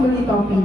membeli topi?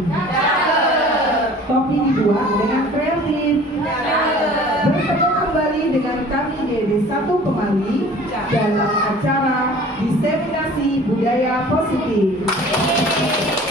Topi dibuat dengan kreatif. Bertemu kembali dengan kami di DD1 Pemali dalam acara Diseminasi Budaya Positif.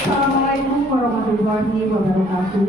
Assalamualaikum warahmatullahi wabarakatuh.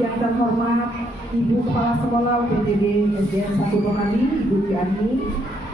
Yang terhormat Ibu Kepala Sekolah UPTD SDN 1 Pemali, Ibu Ciani,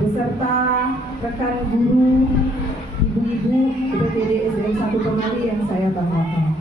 beserta rekan guru, ibu-ibu UPTD SDN 1 Pemali yang saya banggakan.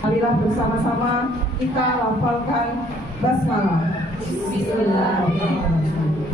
Marilah bersama-sama kita lafalkan basmalah. Bismillahirrahmanirrahim.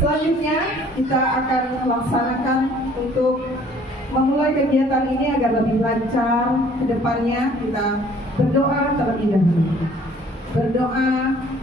Selanjutnya kita akan laksanakan untuk memulai kegiatan ini agar lebih lancar ke depannya. Kita berdoa terlebih dahulu. Berdoa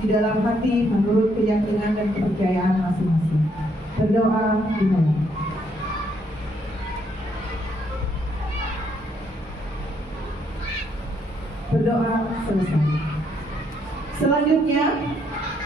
di dalam hati menurut keyakinan dan kepercayaan masing-masing. Berdoa dimulai. Berdoa selesai. Selanjutnya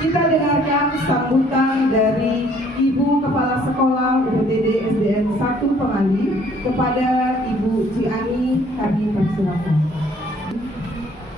kita dengarkan sambutan dari Ibu Kepala Sekolah UPTD SDN 1 Pemali kepada Ibu Ciani. Kami persilakan.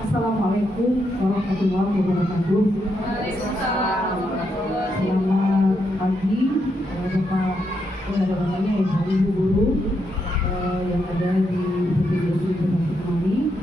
Assalamualaikum warahmatullahi wabarakatuh. Selamat pagi Bapak yang ada namanya Ibu guru yang ada di UPTD SDN 1 Pemali.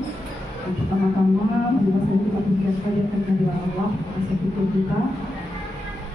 Pertama-tama, saya kita panjatkan kehadiran Allah atas syukur kita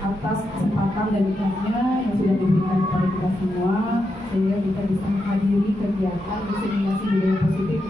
atas kesempatan dan nikmatnya yang sudah diberikan kepada kita semua, sehingga kita bisa menghadiri kegiatan diseminasi budaya positif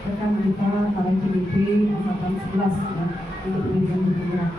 rekan kita KLCDP angkatan 11 ya, untuk pendidikan bergerak.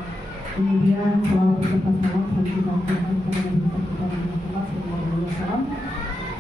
Kemudian selalu beserta salam sampai kita akhirkan kepada Nabi kita Muhammad SAW.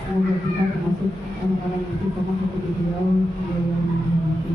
Semoga kita termasuk orang-orang yang istiqomah untuk beliau yang menghormati.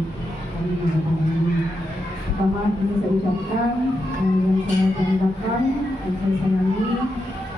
Pertama ini saya ucapkan yang saya banggakan dan saya sayangi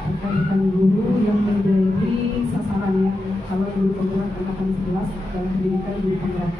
rekan-rekan guru yang menjadi sasarannya kalau guru penggerak angkatan 11 dalam pendidikan guru penggerak.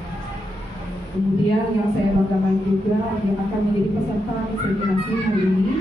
Kemudian yang saya banggakan juga yang akan menjadi peserta diseminasi hari ini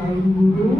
para guru,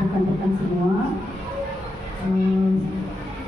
rekan-rekan semua.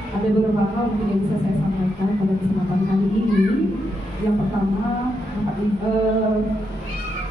Ada beberapa hal mungkin yang bisa saya sampaikan pada kesempatan kali ini. Yang pertama,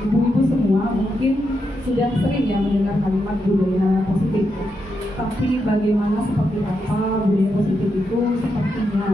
ibu-ibu semua mungkin sudah sering ya mendengar kalimat budaya positif. Tapi bagaimana seperti apa budaya positif itu sepertinya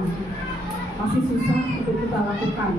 masih susah untuk kita lakukan.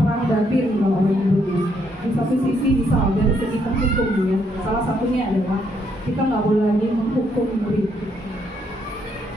Perang batin kalau orang menyebutnya. Di satu sisi misal dari segi hukum ya, salah satunya adalah kita nggak boleh lagi menghukum murid.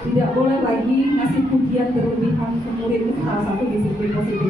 Tidak boleh lagi ngasih pujian berlebihan ke murid, itu salah satu disiplin positif.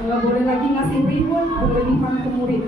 Nggak boleh lagi ngasih reward berlebihan ke murid.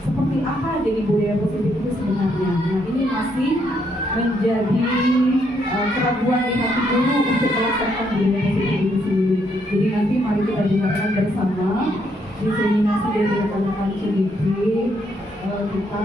Seperti apa jadi budaya positif itu sebenarnya? Nah ini masih menjadi keraguan di hati guru untuk melaksanakan budaya positif itu sendiri. Jadi nanti mari kita dengarkan bersama diseminasi dari rekan-rekan CDP kita.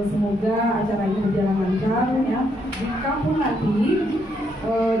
Semoga acara ini berjalan lancar ya. Jika pun nanti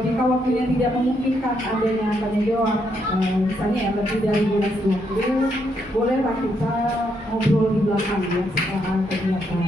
jika waktunya tidak memungkinkan adanya tanya jawab, misalnya ya lebih dari durasi waktu, bolehlah kita ngobrol di belakang ya setelah kegiatan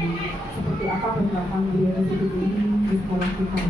seperti apa penerapan budaya positif ini di sekolah kita.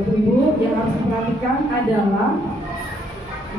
Ibu yang harus diperhatikan adalah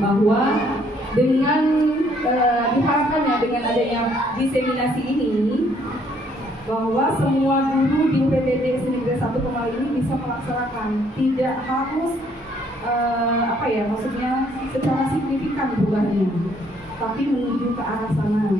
bahwa dengan diharapkan ya dengan adanya diseminasi ini bahwa semua guru di UPTD SDN 1 Pemali ini bisa melaksanakan, tidak harus maksudnya secara signifikan berubahnya, tapi menuju ke arah sana.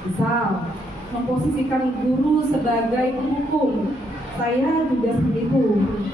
Misal memposisikan guru sebagai penghukum, saya juga seperti itu,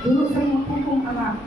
dulu sering menghukum anak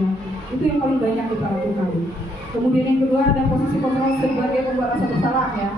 ya, itu yang paling banyak kita lakukan. Kemudian yang kedua ada posisi kontrol sebagai pembuat rasa bersalah ya.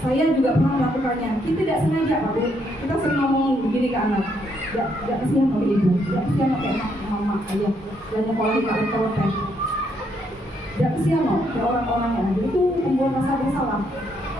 Saya juga pernah melakukannya. Kita tidak sengaja, Pak Bu. Kita sering ngomong begini ke anak. Gak kesian oleh ibu, gak kesian oleh mama, ayah. Dan nyekolah di kalau teh. Gak kesian loh, kayak orang-orang yang ada itu membuat rasa bersalah.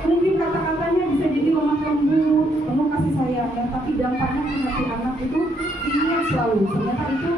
Mungkin kata-katanya bisa jadi lemah lembut, penuh kasih sayang, tapi dampaknya ke hati anak itu diingat selalu. Ternyata itu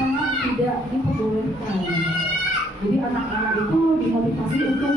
sangat tidak diperbolehkan. Jadi anak-anak itu dimotivasi untuk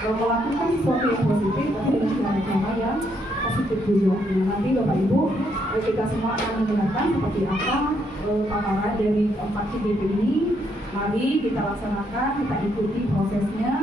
melakukan sesuatu yang positif tapi dengan cara-cara yang positif juga. Nah, nanti Bapak Ibu kita semua akan mendengarkan seperti apa paparan dari 4 CGP ini. Mari kita laksanakan, kita ikuti prosesnya.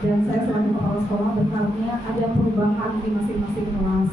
Dan saya selaku kepala sekolah berharapnya ada perubahan di masing-masing kelas.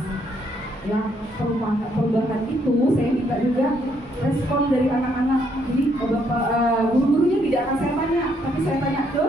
Ya, perubahan itu saya minta juga respon dari anak-anak. Jadi guru-gurunya tidak akan saya tanya, tapi saya tanya ke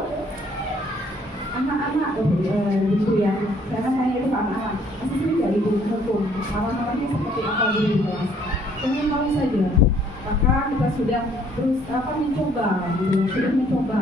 anak-anak gitu ya. Saya akan tanya itu ke anak-anak. Masih sering nggak ibu hukum? Marah-marahnya seperti apa di kelas? Pengen tahu saja. Maka kita sudah terus mencoba, gitu, sudah mencoba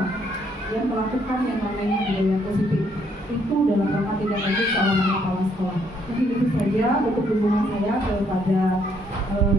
yang melakukan yang namanya budaya positif itu dalam rangka tidak lagi soal nama kepala sekolah. Jadi itu saja bentuk dukungan saya kepada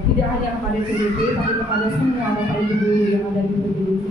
tidak hanya kepada CGP tapi kepada semua Bapak Ibu guru yang ada di PPDC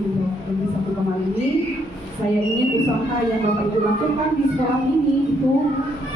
satu kemarin ini. Saya ingin usaha yang Bapak Ibu lakukan di sekolah ini itu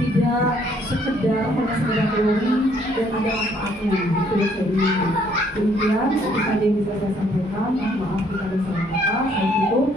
tidak hanya sekedar teori dan ada manfaatnya. Itu yang saya ingin. Demikian itu saja yang bisa saya sampaikan. Maaf jika ada salah kata. Saya tutup.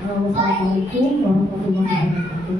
Wassalamualaikum warahmatullahi wabarakatuh.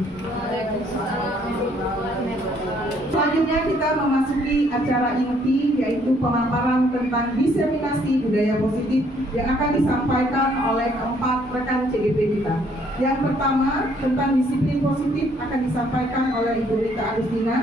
Selanjutnya kita memasuki acara inti yaitu pemaparan tentang diseminasi budaya positif yang akan disampaikan oleh 4 rekan CGP kita. Yang pertama tentang disiplin positif akan disampaikan oleh Ibu Rita Agustina,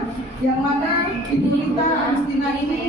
yang mana Ibu Rita Agustina ini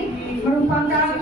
merupakan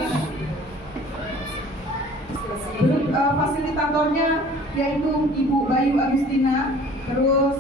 fasilitatornya yaitu Ibu Bayu Agustina, terus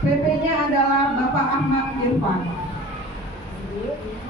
PP-nya adalah Bapak Ahmad Irfan.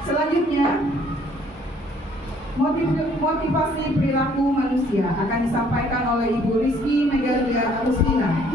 Selanjutnya motivasi perilaku manusia akan disampaikan oleh Ibu Rizky Megalia Agustina.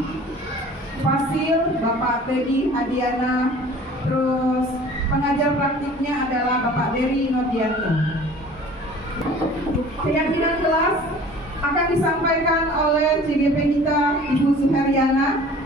Fasil Bapak Teddy Adiana, terus pengajar praktiknya adalah Bapak Dery Nodianto. Keyakinan kelas akan disampaikan oleh CGP kita Ibu Suheryana.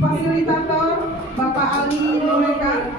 Fasilitator Bapak Ali Nureka.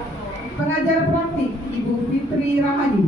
Pengajar praktik Ibu Fitri Rahadi.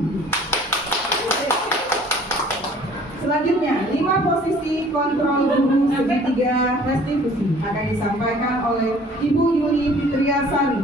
Selanjutnya 5 posisi kontrol guru segitiga restitusi akan disampaikan oleh Ibu Yuli Fitriasari.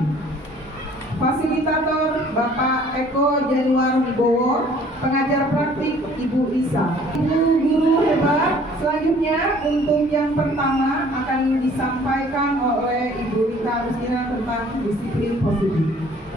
Fasilitator Bapak Eko Januar Wibowo. Pengajar praktik Ibu Isa. Ibu guru hebat. Selanjutnya untuk yang pertama akan disampaikan oleh Ibu Rita Agustina tentang disiplin positif.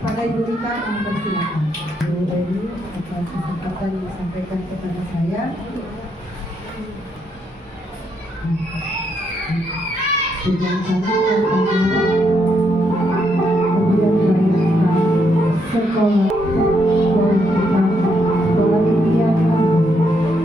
Kepada Ibu Rita, kami persilakan. Dari atas kesempatan yang disampaikan kepada saya. Dengan kami yang kemudian melanjutkan sekolah impian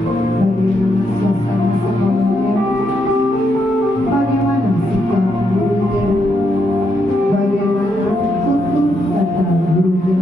bagaimana suasana sekolahnya, bagaimana sikap gurunya, bagaimana tutur kata gurunya,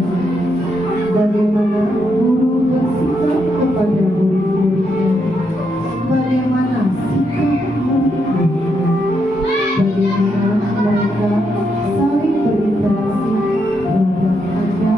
bagaimana guru bersikap kepada murid-muridnya, bagaimana sikap murid-muridnya, bagaimana mereka saling berinteraksi terhadap Anda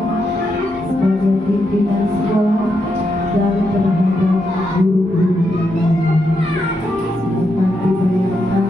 sebagai pimpinan sekolah dan terhadap guru-guru yang lain. Seperti dibayangkan,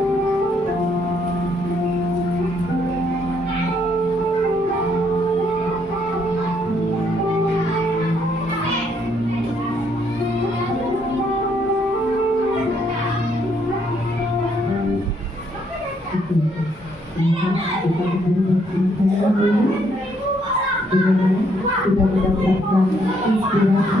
sudah mendapatkan inspirasi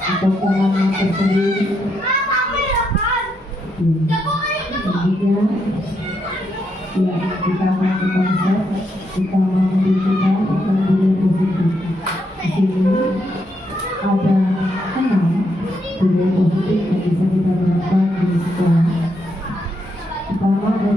atau pengalaman tersendiri. Kemudian ya kita masuk konsep, kita membutuhkan tentang budaya positif. Di sini ada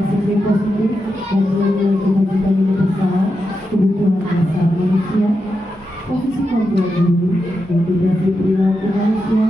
disiplin positif dan nilai-nilai cita-cita universal kebutuhan dasar manusia, posisi kontrol diri, integrasi perilaku manusia,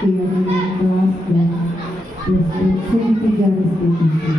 keyakinan kelas dan segitiga restitusi.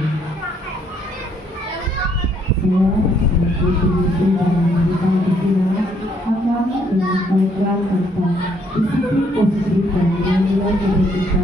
Saya sebagai pemimpin dan anggota pimpinan akan menyampaikan tentang disiplin positif dan nilai-nilai cita-cita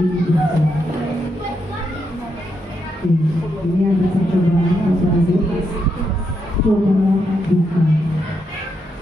universal. Ini ada percobaan tersebut. Coba buka.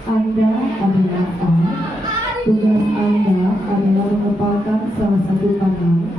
Anda adalah A. Tugas Anda adalah mengepalkan salah satu tangan.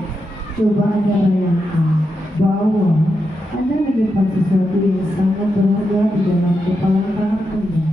Coba Anda bayangkan bahwa Anda menyimpan sesuatu yang sangat berharga di dalam kepala tangan Anda.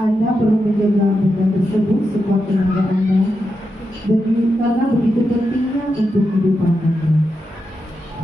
Anda perlu menjaga benda tersebut sekuat tenaga Anda. Karena begitu pentingnya untuk kehidupan Anda.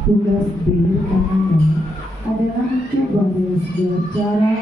Tugas B rekan Anda adalah mencoba dengan segala cara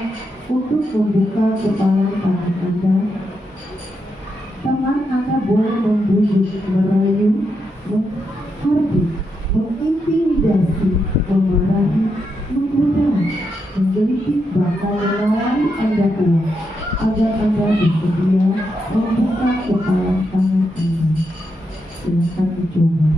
untuk membuka kepala tangan Anda. Tangan Anda boleh membujuk, merayu, menghardik, mengintimidasi, memarahi, menggoda, menggelitik, bahkan menawari Anda keluar agar Anda bersedia membuka kepala tangan Anda. Silakan dicoba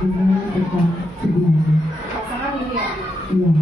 dengan tekan sebelumnya. Pasangan ini ya. Iya,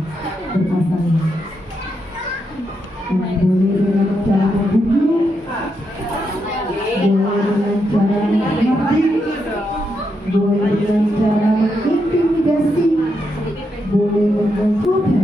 berpasangan. Boleh dengan cara membunuh, boleh dengan cara menghardik, boleh dengan cara mengintimidasi, boleh menggoda.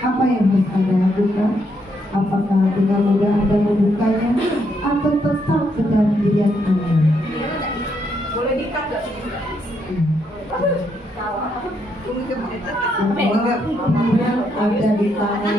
Apa yang harus Anda lakukan? Apakah dengan mudah Anda membukanya atau tetap kedirian Anda? Boleh dikat nggak? Kemudian ada di tangan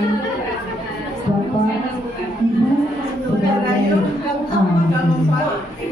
Bapak, Ibu, Saudara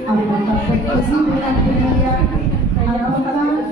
apakah berkesi dengan pendirian ataukah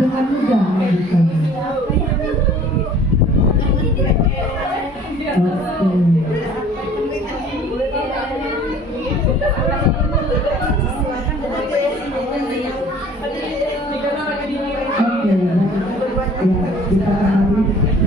dengan mudah melakukannya?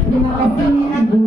Terima kasih Ibu.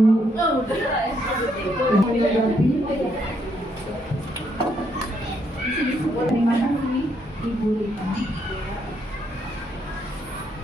Terima kasih Ibu Rita.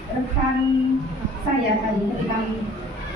Rekan saya tadi ketika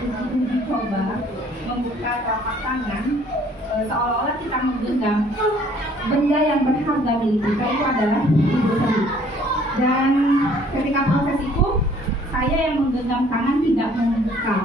uji coba membuka telapak tangan, seolah-olah kita menggenggam benda yang berharga milik kita, itu adalah ibu sendiri. Dan ketika proses itu saya yang menggenggam tangan tidak membuka.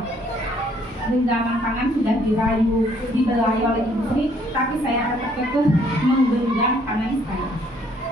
Genggaman tangan sudah dirayu, dibelai oleh istri, tapi saya tetap kekeh menggenggam tangan saya.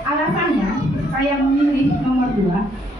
Alasannya saya memilih nomor 2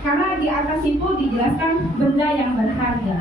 karena di atas itu dijelaskan benda yang berharga.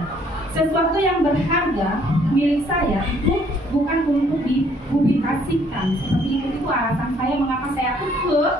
Sesuatu yang berharga milik saya itu bukan untuk dipublikasikan. Seperti itu alasan saya mengapa saya kekeh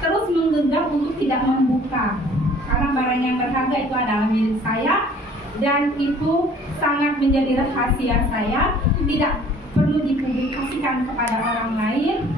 terus menggenggam untuk tidak membuka. Karena barang yang berharga itu adalah milik saya dan itu sangat menjadi rahasia saya, tidak perlu dipublikasikan kepada orang lain.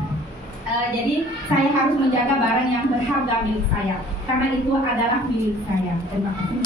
Jadi saya harus menjaga barang yang berharga milik saya karena itu adalah milik saya. Terima kasih.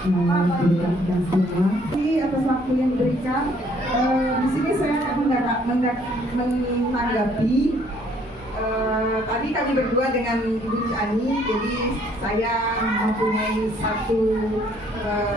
Terima kasih Atas waktu yang diberikan. Di sini saya akan menanggapi. Tadi kami berdua dengan Ibu Ciani, jadi saya mempunyai satu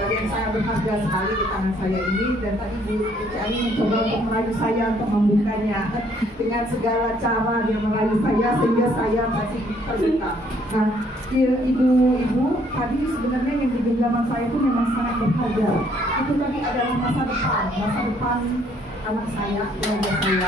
yang sangat berharga sekali di tangan saya ini, dan tadi Ibu Ciani mencoba untuk merayu saya untuk membukanya dengan segala cara dia merayu saya sehingga saya masih terbuka. Nah, ibu tadi sebenarnya yang di genggaman saya itu memang sangat berharga. Itu tadi adalah masa depan anak saya, keluarga saya.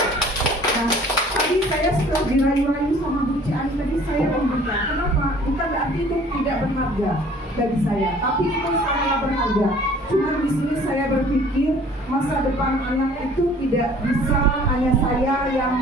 Nah, tadi saya setelah dirayu-rayu sama Bu Ciani tadi saya membuka. Kenapa? Bukan berarti itu tidak berharga bagi saya, tapi itu sangat berharga. Cuma di sini saya berpikir masa depan anak itu tidak bisa hanya saya yang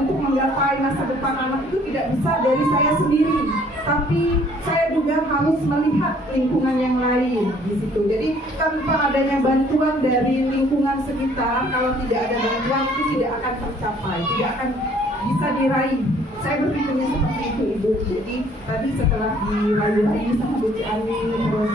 untuk menggapai masa depan anak itu tidak bisa dari saya sendiri. tapi saya juga harus melihat lingkungan yang lain di situ. Jadi tanpa adanya bantuan dari lingkungan sekitar, kalau tidak ada bantuan itu tidak akan tercapai, tidak akan bisa diraih. Saya berpikirnya seperti itu, Ibu. Jadi tadi setelah dirayu-rayu sama Bu Ciani, terus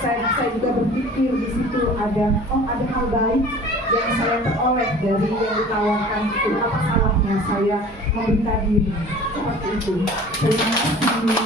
saya juga berpikir di situ ada hal baik yang saya peroleh dari yang ditawarkan itu. Apa salahnya saya membuka diri seperti itu? Terima kasih.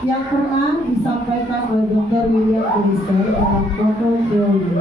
Yang pernah disampaikan oleh Dr. William Oliver dalam kontrol teori.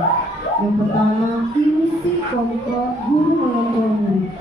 Yang pertama, ilusi kontrol guru mengontrol murid.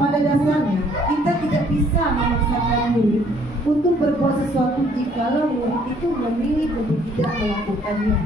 Pada dasarnya, kita tidak bisa memaksakan murid untuk berbuat sesuatu jikalau murid itu memilih untuk tidak melakukannya.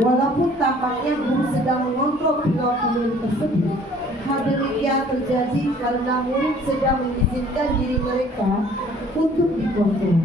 Walaupun tampaknya guru sedang mengontrol perilaku murid tersebut, hal demikian terjadi karena murid sedang mengizinkan diri mereka untuk dikontrol.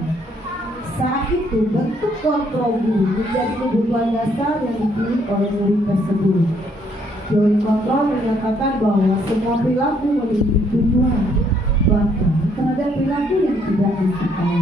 Saat itu, bentuk kontrol guru menjadi kebutuhan dasar yang dipilih oleh murid tersebut. Teori kontrol menyatakan bahwa semua perilaku memiliki tujuan, bahkan terhadap perilaku yang tidak disukai.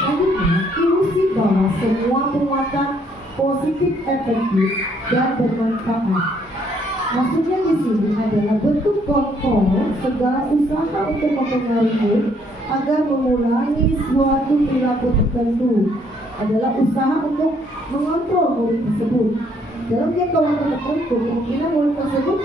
Selanjutnya, ilusi bahwa semua penguatan positif efektif dan bermanfaat. Maksudnya di sini adalah bentuk kontrol segala usaha untuk mempengaruhi agar mengulangi suatu perilaku tertentu adalah usaha untuk mengontrol murid tersebut. Dalam jangka waktu tertentu, kemungkinan murid tersebut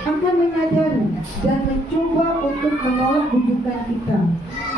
akan menyadari dan mencoba untuk menolak bujukan kita,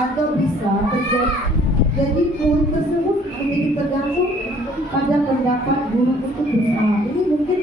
atau bisa terjadi murid tersebut menjadi tergantung pada pendapat guru untuk berusaha. Ini mungkin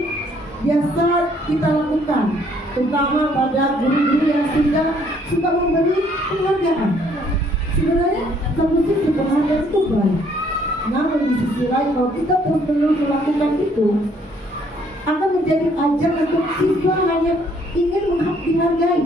biasa kita lakukan, terutama pada guru-guru yang suka memberi penghargaan. Sebenarnya satu sisi penghargaan itu baik, namun di sisi lain kalau kita terus-menerus melakukan itu akan menjadi ajang untuk siswa hanya ingin dihargai,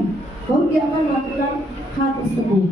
baru dia akan melakukan hal tersebut.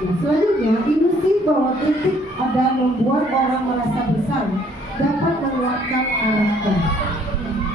Selanjutnya, ilusi bahwa kritik ada membuat orang merasa bersalah dapat menguatkan karakter.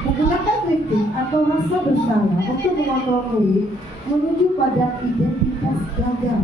Menggunakan kritik atau rasa bersalah untuk mengontrol murid menuju pada identitas gagal.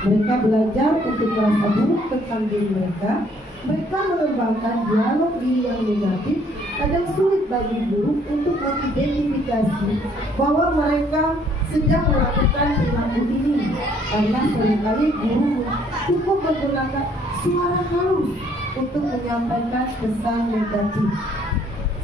Mereka belajar untuk merasa buruk tentang diri mereka. Mereka mengembangkan dialog diri yang negatif. Kadang sulit bagi guru untuk mengidentifikasi bahwa mereka sedang melakukan perilaku ini, karena seringkali guru cukup menggunakan suara halus untuk menyampaikan pesan negatif.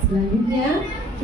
Selanjutnya,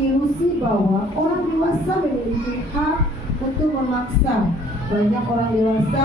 ilusi bahwa orang dewasa memiliki hak untuk memaksa. Banyak orang dewasa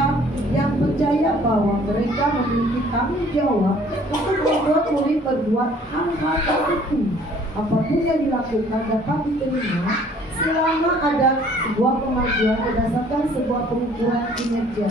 yang percaya bahwa mereka memiliki tanggung jawab untuk membuat murid berbuat hal-hal tertentu. Apapun yang dilakukan dapat diterima selama ada sebuah kemajuan berdasarkan sebuah pengukuran kinerja.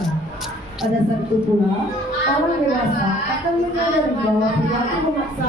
Pada saat itu pula, orang dewasa akan menyadari bahwa perilaku memaksa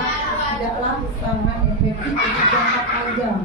tidaklah sangat efektif untuk jangka panjang.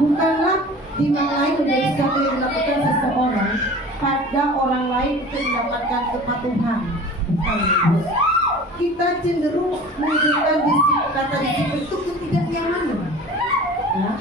Bukanlah dimaknai menjadi sesuatu yang dilakukan seseorang pada orang lain untuk mendapatkan kepatuhan. Kita cenderung menunjukkan kata disiplin itu ketidaknyamanan. Nah,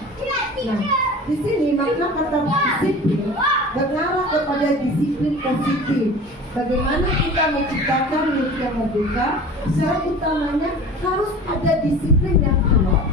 di sini makna kata disiplin mengarah kepada disiplin positif. Bagaimana kita menciptakan murid yang merdeka? Syarat utamanya harus ada disiplin yang kuat.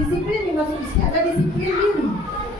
Disiplin dimaksud di sini ada disiplin diri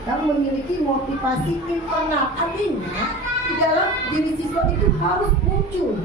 dan memiliki motivasi internal. Artinya di dalam diri siswa itu harus muncul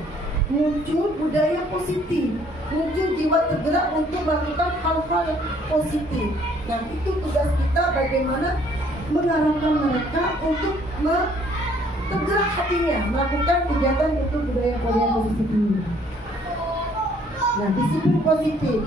budaya positif, muncul jiwa tergerak untuk melakukan hal-hal yang positif. Nah, itu tugas kita bagaimana mengarahkan mereka untuk tergerak hatinya melakukan kegiatan untuk budaya positif ini. Nah, disiplin positif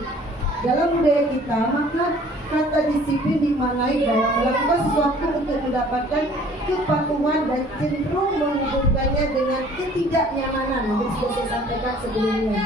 dalam budaya kita, maka kata disiplin dimaknai dalam melakukan sesuatu untuk mendapatkan kepatuhan dan cenderung menghubungkannya dengan ketidaknyamanan. Yang sudah saya sampaikan sebelumnya.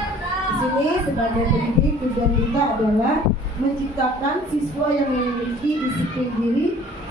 Di sini sebagai pendidik tujuan kita adalah menciptakan siswa yang memiliki disiplin diri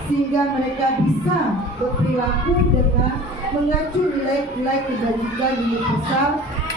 sehingga mereka bisa berperilaku dengan mengacu nilai-nilai kebajikan universal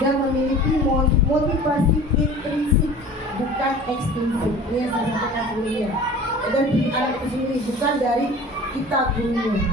dan memiliki motivasi intrinsik bukan ekstrinsik. Ini yang saya sampaikan sebelumnya. Dan anak itu sendiri bukan dari kita gurunya.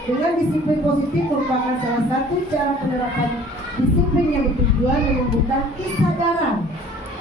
Dengan disiplin positif merupakan salah satu cara penerapan disiplin yang bertujuan menumbuhkan kesadaran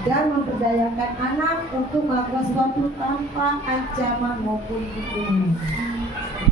dan memperdayakan anak untuk melakukan sesuatu tanpa ancaman maupun hukuman.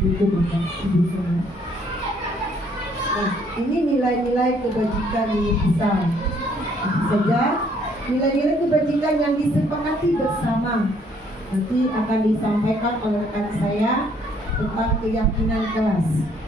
Itu bukan ibu saya. Nah, ini nilai-nilai kebajikan ini besar. Saja nilai-nilai kebajikan yang disepakati bersama nanti akan disampaikan oleh rekan saya tentang keyakinan kelas.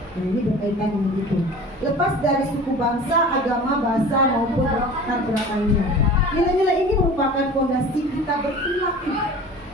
Nah, ini berkaitan dengan itu. Lepas dari suku bangsa, agama, bahasa maupun latar belakangnya, nilai-nilai ini merupakan fondasi kita berperilaku.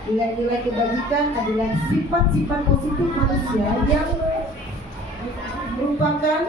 Nilai-nilai kebajikan adalah sifat-sifat positif manusia yang merupakan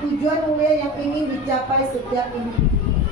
tujuan mulia yang ingin dicapai setiap individu.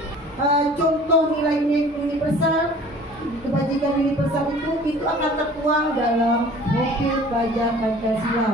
Contoh nilai-nilai universal, kebajikan universal itu akan tertuang dalam profil pelajar Pancasila.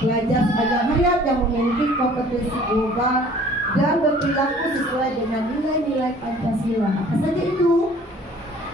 Pelajar sepanjang hayat yang memiliki kompetensi global dan berperilaku sesuai dengan nilai-nilai Pancasila. Apa saja itu?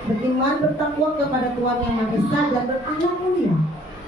Beriman, bertakwa kepada Tuhan Yang Maha Esa dan berakhlak mulia,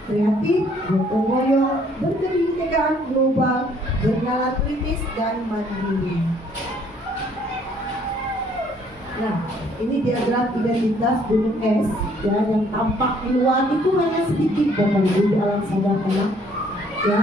kreatif, gotong royong, berkebinekaan global, bernalar kritis dan mandiri. Nah, ini diagram identitas gunung es, ya, yang tampak di luar itu hanya sedikit Bapak Ibu di alam sadar anak. Ya,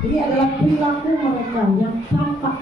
ini adalah perilaku mereka yang tampak.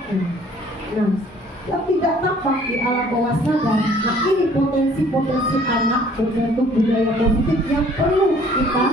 Nah, yang tidak tampak di alam bawah sadar. Nah, ini potensi-potensi anak berbentuk budaya positif yang perlu kita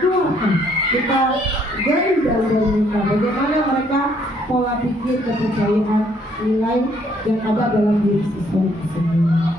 keluarkan. Kita gali dari mereka. Bagaimana mereka pola pikir, kepercayaan, nilai yang ada dalam diri siswa tersebut.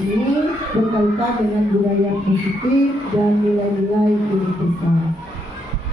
Ini berkaitan dengan budaya positif dan nilai-nilai universal.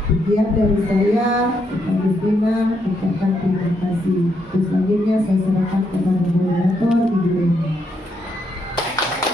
Sekian dari saya, kepada Vina, ucapkan terima kasih. Terus selanjutnya saya serahkan kepada moderator Ibu Leni.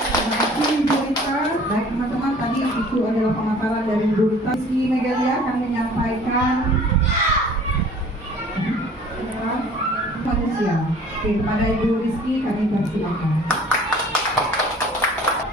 Terima kasih Ibu Rita. Baik teman-teman, tadi itu adalah pemaparan dari Ibu Rita. Rizky Megalia akan menyampaikan manusia. Oke, kepada Ibu Rizky kami persilakan.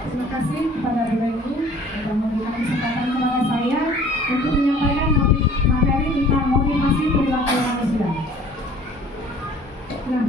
Terima kasih kepada Bu Leni yang memberikan kesempatan kepada saya untuk menyampaikan materi tentang motivasi perilaku manusia. Nah,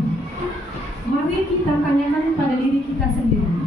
mari kita tanyakan pada diri kita sendiri.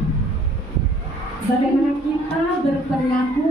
Bagaimana kita berperilaku?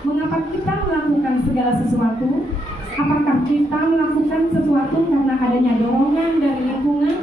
Mengapa kita melakukan segala sesuatu? Apakah kita melakukan sesuatu karena adanya dorongan dari lingkungan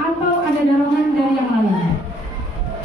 atau ada dorongan dari yang lain?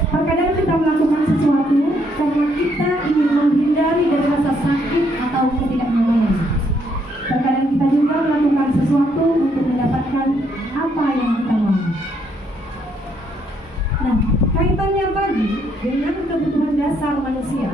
Terkadang kita melakukan sesuatu karena kita ingin menghindari dari rasa sakit atau ketidaknyamanan. Terkadang kita juga melakukan sesuatu untuk mendapatkan apa yang kita mau. Nah, kaitannya tadi dengan kebutuhan dasar manusia.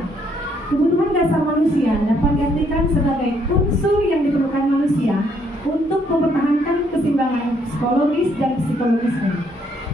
Kebutuhan dasar manusia dapat diartikan sebagai unsur yang diperlukan manusia untuk mempertahankan keseimbangan psikologis dan psikologisnya.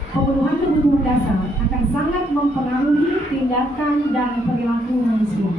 Pemenuhan kebutuhan dasar akan sangat mempengaruhi tindakan dan perilaku manusia.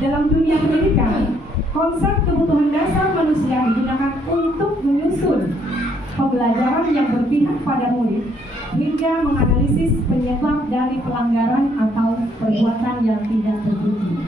Dalam dunia pendidikan, konsep kebutuhan dasar manusia digunakan untuk menyusun pembelajaran yang berpihak pada murid hingga menganalisis penyebab dari pelanggaran atau perbuatan yang tidak terpuji.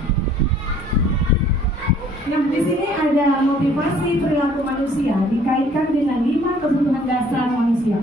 Nah, di sini ada motivasi perilaku manusia dikaitkan dengan 5 kebutuhan dasar manusia.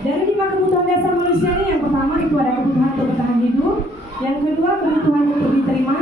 Dari 5 kebutuhan dasar manusia ini, yang pertama itu ada kebutuhan untuk bertahan hidup, yang kedua kebutuhan untuk diterima,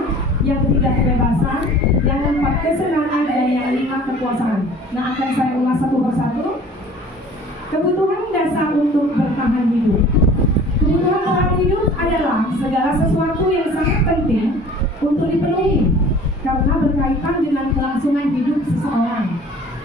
yang ketiga kebebasan, yang keempat kesenangan, dan yang 5 kekuasaan. Nah, akan saya ulas satu persatu. Kebutuhan dasar untuk bertahan hidup. Kebutuhan bertahan hidup adalah segala sesuatu yang sangat penting untuk dipenuhi karena berkaitan dengan kelangsungan hidup seseorang.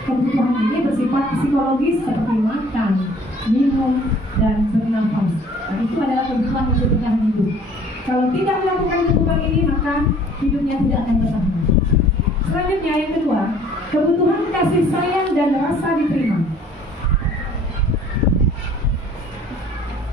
Kebutuhan ini bersifat psikologis seperti makan, minum, dan bernafas. Nah, itu adalah kebutuhan untuk bertahan hidup. Kalau tidak melakukan kebutuhan ini, maka hidupnya tidak akan bertahan. Selanjutnya yang kedua, kebutuhan kasih sayang dan rasa diterima.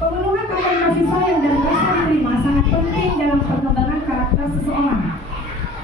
Pemenuhan akan kasih sayang dan rasa diterima sangat penting dalam perkembangan karakter seseorang.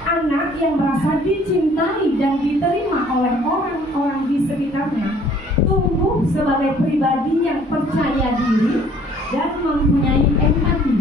Anak yang merasa dicintai dan diterima oleh orang-orang di sekitarnya tumbuh sebagai pribadi yang percaya diri dan mempunyai empati.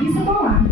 Di sekolah,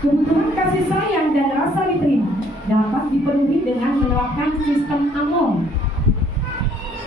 Kebutuhan kasih sayang dan rasa diterima dapat dipenuhi dengan menerapkan sistem AMOM.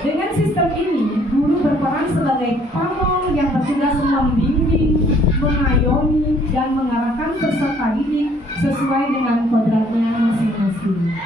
Dengan sistem ini, guru berperan sebagai pamong yang bertugas membimbing, mengayomi, dan mengarahkan peserta didik sesuai dengan kodratnya masing-masing.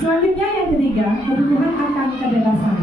Selanjutnya yang ketiga, kebutuhan akan kebebasan.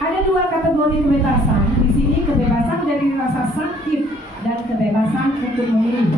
Ada dua kategori kebebasan. Di sini kebebasan dari rasa sakit dan kebebasan untuk memilih.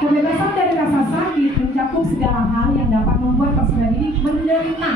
Kebebasan dari rasa sakit mencakup segala hal yang dapat membuat peserta didik menderita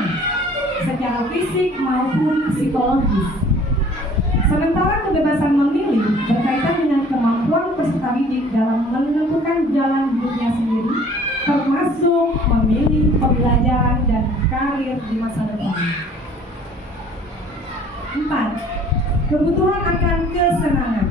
secara fisik maupun psikologis. Sementara kebebasan memilih berkaitan dengan kemampuan peserta didik dalam menentukan jalan hidupnya sendiri, termasuk memilih pembelajaran dan karir di masa depan. 4. Kebutuhan akan kesenangan.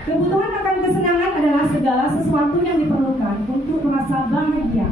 Kebutuhan akan kesenangan adalah segala sesuatu yang diperlukan untuk merasa bahagia.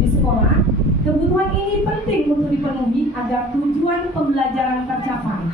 Di sekolah, kebutuhan ini penting untuk dipenuhi agar tujuan pembelajaran tercapai.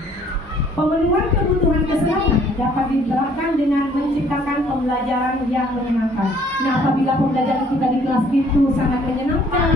Pemenuhan kebutuhan kesenangan dapat diterapkan dengan menciptakan pembelajaran yang menyenangkan. Nah, apabila pembelajaran kita di kelas itu sangat menyenangkan,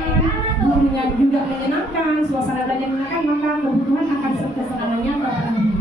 gurunya juga menyenangkan, suasana belajar menyenangkan, maka kebutuhan akan kesenangannya terpenuhi.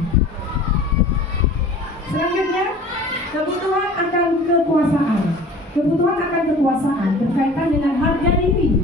Selanjutnya, kebutuhan akan kekuasaan. Kebutuhan akan kekuasaan berkaitan dengan harga diri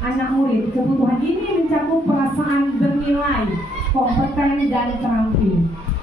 anak murid. Kebutuhan ini mencakup perasaan bernilai, kompeten, dan terampil.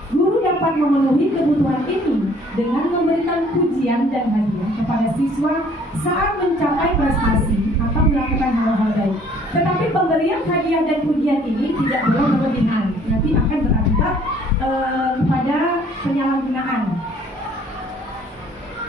Guru dapat memenuhi kebutuhan ini dengan memberikan pujian dan hadiah kepada siswa saat mencapai prestasi atau melakukan hal-hal baik. Tetapi pemberian hadiah dan pujian ini tidak boleh berlebihan, nanti akan berakibat kepada penyalahgunaan.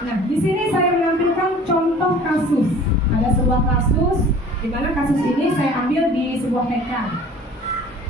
Nah, di sini saya menampilkan contoh kasus. Ada sebuah kasus di mana kasus ini saya ambil di sebuah TK.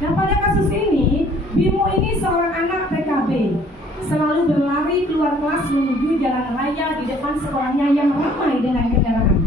Nah, pada kasus ini, Bimo ini seorang anak PKB, selalu berlari keluar kelas menuju jalan raya di depan sekolahnya yang ramai dengan kendaraan.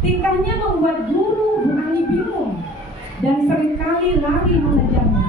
Tingkahnya membuat guru berani bingung dan seringkali lari mengejarnya.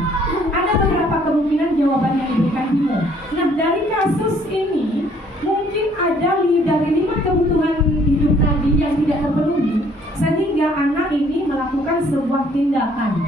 Ada beberapa kemungkinan jawaban yang diberikan Bimo. Nah, dari kasus ini mungkin ada dari 5 kebutuhan hidup tadi yang tidak terpenuhi, sehingga anak ini melakukan sebuah tindakan.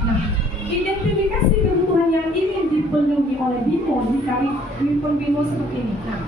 Nah, identifikasi kebutuhan yang ingin dipenuhi oleh Bimo dicari Bimo seperti ini. Nah,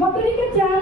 waktu dikejar,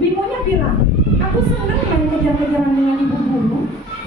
Bimonya bilang, aku senang main kejar-kejaran dengan ibu guru,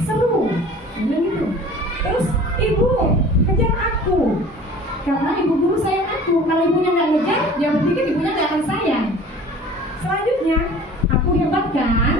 seru, bilang gitu. Terus ibu kejar aku, karena ibu guru sayang aku. Kalau ibunya nggak ngejar, dia berpikir ibunya nggak akan sayang. Selanjutnya, aku hebat kan,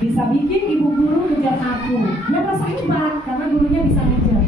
bisa bikin ibu guru ngejar aku. Dia merasa hebat karena gurunya bisa ngejar.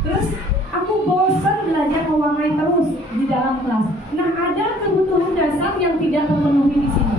Terus aku bosan belajar mewarnai terus di dalam kelas. Nah, ada kebutuhan dasar yang tidak terpenuhi di sini.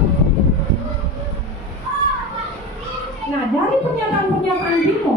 Nah, dari pernyataan-pernyataan Bimo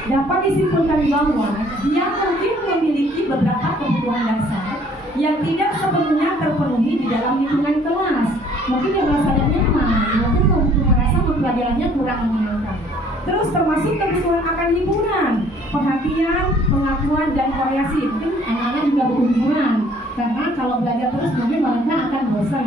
dapat disimpulkan bahwa dia mungkin memiliki beberapa kebutuhan dasar yang tidak sepenuhnya terpenuhi di dalam lingkungan kelas. Mungkin dia merasa tidak nyaman, mungkin merasa pembelajarannya kurang menyenangkan. Terus termasuk kebutuhan akan hiburan, perhatian, pengakuan, dan variasi. Mungkin anak-anak juga butuh hiburan, karena kalau belajar terus mungkin mereka akan bosan.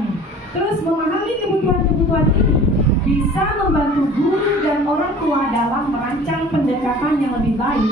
Terus memahami kebutuhan-kebutuhan ini bisa membantu guru dan orang tua dalam merancang pendekatan yang lebih baik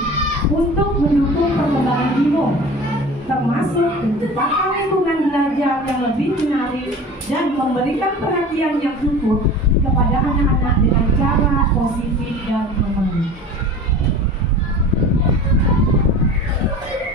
untuk mendukung perkembangan Bimo, termasuk menciptakan lingkungan belajar yang lebih menarik dan memberikan perhatian yang cukup kepada anak-anak dengan cara positif dan memahami.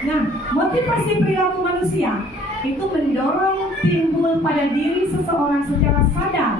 Nah, motivasi perilaku manusia itu mendorong timbul pada diri seseorang secara sadar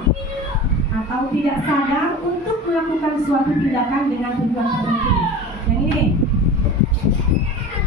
atau tidak sadar untuk melakukan suatu tindakan dengan tujuan tertentu. Yang ini,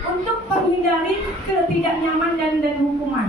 untuk menghindari ketidaknyaman dan hukuman.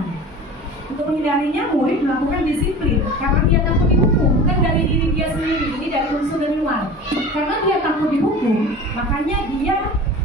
Untuk menghindarinya, murid melakukan disiplin karena dia takut dihukum, bukan dari diri dia sendiri, ini dari unsur dari luar. Karena dia takut dihukum, makanya dia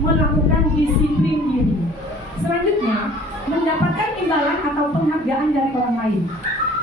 melakukan disiplin diri. Selanjutnya, mendapatkan imbalan atau penghargaan dari orang lain.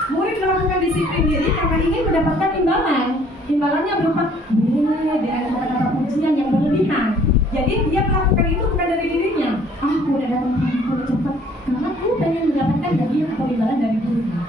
Murid melakukan disiplin diri karena ingin mendapatkan imbalan. Imbalannya berupa dengan kata-kata pujian yang berlebihan. Jadi dia melakukan itu bukan dari dirinya. Aku udah dapat cepat karena aku pengen mendapatkan hadiah atau imbalan dari gurunya.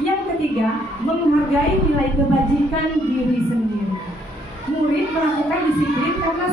Yang ketiga, menghargai nilai kebajikan diri sendiri. Murid melakukan disiplin karena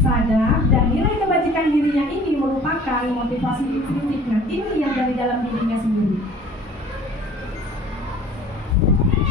sadar dan nilai kebajikan dirinya ini merupakan motivasi intrinsik. Nah, ini yang dari dalam dirinya sendiri.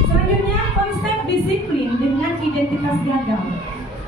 Selanjutnya, konsep disiplin dengan identitas gagal.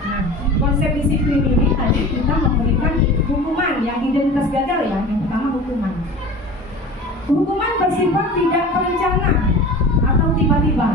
Nah, konsep disiplin ini tadi kita memberikan hukuman yang identitas gagal ya. Yang pertama hukuman. Hukuman bersifat tidak terencana atau tiba-tiba.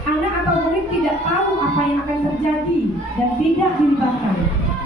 Anak atau murid tidak tahu apa yang akan terjadi dan tidak dilibatkan.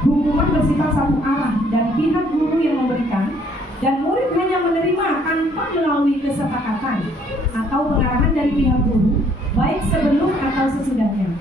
Hukuman bersifat satu arah dan pihak guru yang memberikan, dan murid hanya menerima tanpa melalui kesepakatan atau pengarahan dari pihak guru, baik sebelum atau sesudahnya.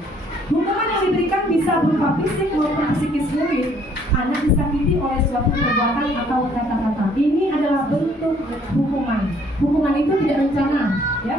Hukuman yang diberikan bisa berupa fisik maupun psikis murid. Anak disakiti oleh suatu perbuatan atau kata-kata. Ini adalah bentuk hukuman. Hukuman itu tidak rencana, ya,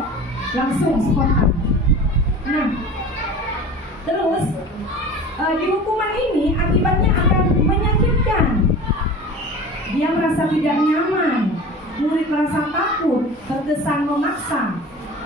langsung spontan. Nah, terus di hukuman ini akibatnya akan menyakitkan. Dia merasa tidak nyaman, murid merasa takut, terkesan memaksa,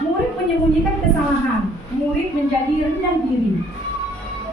murid menyembunyikan kesalahan, murid menjadi rendah diri.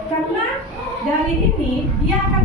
Karena dari ini dia akan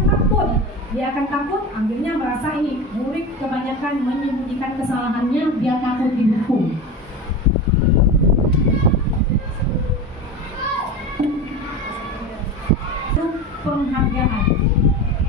takut, akhirnya merasa ini murid kebanyakan menyembunyikan kesalahannya, dia takut dihukum. Penghargaan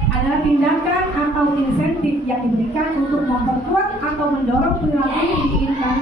adalah tindakan atau insentif yang diberikan untuk memperkuat atau mendorong perilaku yang diinginkan.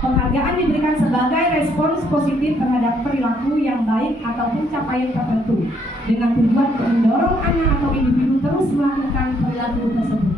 Penghargaan diberikan sebagai respons positif terhadap perilaku yang baik atau pencapaian tertentu dengan tujuan untuk mendorong anak atau individu terus melakukan perilaku tersebut.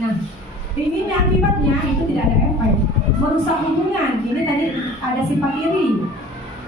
Nah, ini akibatnya itu tidak ada efek, merusak hubungan. Ini tadi ada sifat iri,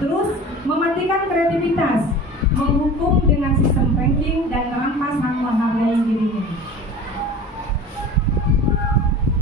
terus mematikan kreativitas, menghukum dengan sistem ranking, dan merampas hak menghargai dirinya.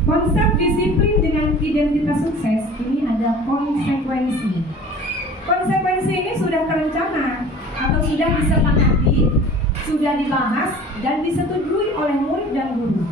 Konsep disiplin dengan identitas sukses ini ada konsekuensi. Konsekuensi ini sudah terencana atau sudah disepakati, sudah dibahas dan disetujui oleh murid dan guru.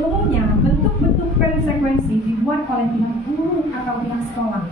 Umumnya bentuk-bentuk konsekuensi dibuat oleh pihak guru atau pihak sekolah,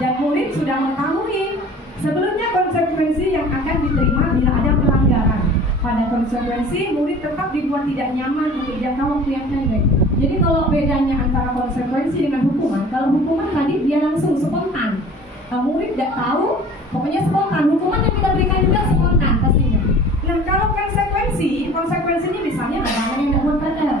dan murid sudah mengetahui sebelumnya konsekuensi yang akan diterima bila ada pelanggaran. Pada konsekuensi, murid tetap dibuat tidak nyaman untuk jangka waktu yang pendek. Jadi kalau bedanya antara konsekuensi dengan hukuman, kalau hukuman tadi dia langsung spontan, murid tidak tahu, pokoknya spontan. Hukuman yang kita berikan juga spontan pastinya. Nah, kalau konsekuensinya misalnya ada yang tidak membuat PR.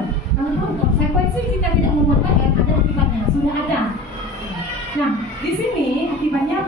Kalau konsekuensi jika tidak membuat PR ada akibatnya, sudah ada. Nah, di sini akibatnya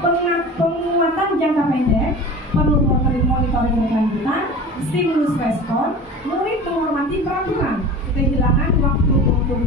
penguatan jangka pendek, perlu monitoring berkelanjutan, stimulus respon, murid menghormati peraturan, kehilangan waktu untuk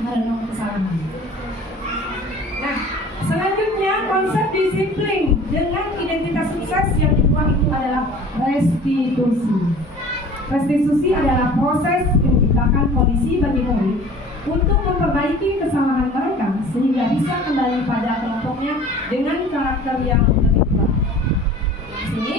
merenung kesalahan. Nah, selanjutnya konsep disiplin dengan identitas sukses yang kedua itu adalah restitusi. Restitusi adalah proses menciptakan kondisi bagi murid untuk memperbaiki kesalahan mereka sehingga bisa kembali pada kelompoknya dengan karakter yang lebih kuat. Di sini,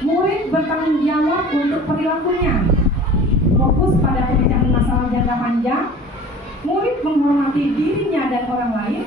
murid bertanggung jawab untuk perilakunya, fokus pada pemecahan masalah jangka panjang. Murid menghormati dirinya dan orang lain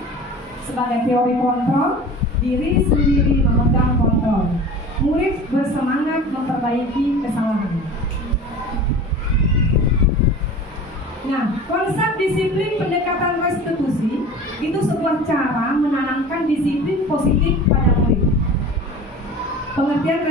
sebagai teori kontrol, diri sendiri memegang kontrol. Murid bersemangat memperbaiki kesalahan. Nah, konsep disiplin pendekatan restitusi itu sebuah cara menanamkan disiplin positif pada murid. Pengertian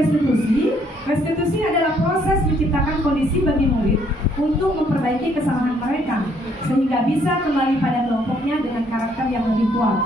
restitusi adalah proses menciptakan kondisi bagi murid untuk memperbaiki kesalahan mereka sehingga bisa kembali pada kelompoknya dengan karakter yang lebih kuat.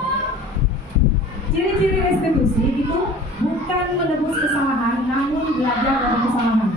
Ciri-ciri restitusi itu bukan menebus kesalahan, namun belajar dari kesalahan.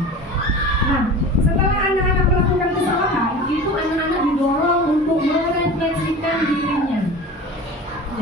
Nah, setelah anak-anak melakukan kesalahan, itu anak-anak didorong untuk merefleksikan dirinya.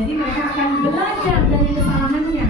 Jadi mereka akan belajar dari kesalahannya,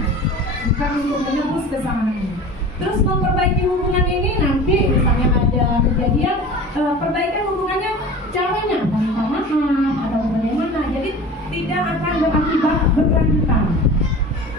bukan untuk menebus kesalahannya. Terus memperbaiki hubungan ini nanti misalnya ada kejadian, perbaikan hubungannya caranya minta maaf atau bagaimana. Jadi tidak akan berakibat berkelanjutan.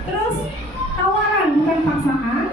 Terus tawaran bukan paksaan,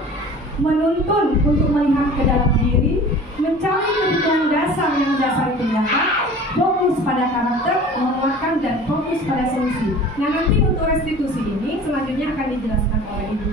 menuntun untuk melihat ke dalam diri, mencari kebutuhan dasar yang mendasari tindakan, fokus pada karakter, menguatkan dan fokus pada solusi. Nah, nanti untuk restitusi ini selanjutnya akan dijelaskan oleh Ibu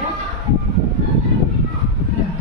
ya. Nah,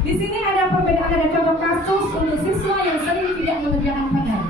di sini ada perbedaan, ada contoh kasus untuk siswa yang sering tidak mengerjakan PR.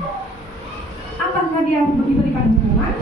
Apakah dia diberikan hukuman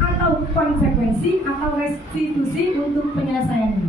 atau konsekuensi atau restitusi untuk penyelesaiannya?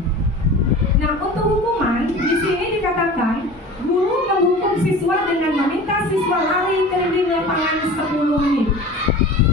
Nah, untuk hukuman di sini dikatakan guru menghukum siswa dengan meminta siswa lari keliling lapangan 10 menit.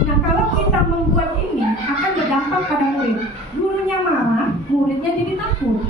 Nah, kalau kita membuat ini akan berdampak pada murid. Gurunya marah, muridnya jadi takut.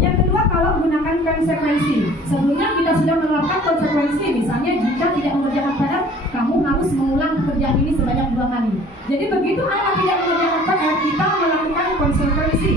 Yang kedua, kalau gunakan konsekuensi. Sebelumnya kita sudah menerapkan konsekuensi. Misalnya, jika tidak mengerjakan PR, kamu harus mengulang pekerjaan ini sebanyak 2 kali. Jadi begitu anak tidak mengerjakan PR, kita melakukan konsekuensi.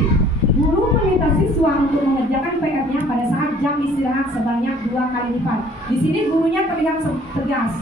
Guru meminta siswa untuk mengerjakan PR-nya pada saat jam istirahat sebanyak 2 kali lipat. Di sini gurunya terlihat tegas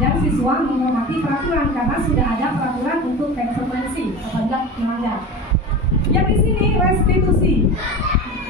dan siswa menghormati peraturan karena sudah ada peraturan untuk konsekuensi apabila melanggar. Yang di sini restitusi.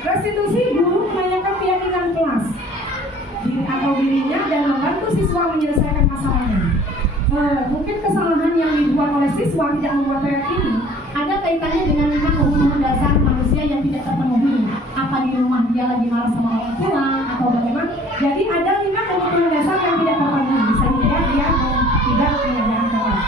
Restitusi, guru menanyakan keyakinan kelas atau dirinya dan membantu siswa menyelesaikan masalahnya. Mungkin kesalahan yang dibuat oleh siswa tidak membuat PR ini ada kaitannya dengan 5 kebutuhan dasar manusia yang tidak terpenuhi. Apa di rumah dia lagi marah sama orang tua atau bagaimana? Jadi ada 5 kebutuhan dasar yang tidak terpenuhi sehingga dia tidak mengerjakan PR.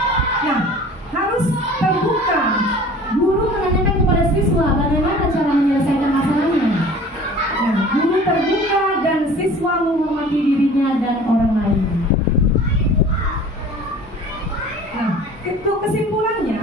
Nah, harus terbuka. Guru menanyakan kepada siswa bagaimana cara menyelesaikan masalahnya. Nah, guru terbuka dan siswa menghormati dirinya dan orang lain. Nah, itu kesimpulannya,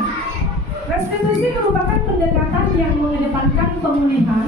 restitusi merupakan pendekatan yang mengedepankan pemulihan,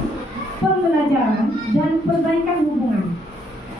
pembelajaran, dan perbaikan hubungan.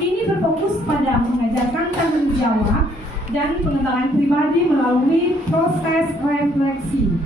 Ini berfokus pada mengajarkan tanggung jawab dan pengembangan pribadi melalui proses refleksi,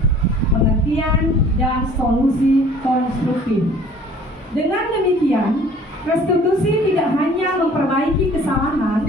pengertian, dan solusi konstruktif. Dengan demikian, restitusi tidak hanya memperbaiki kesalahan,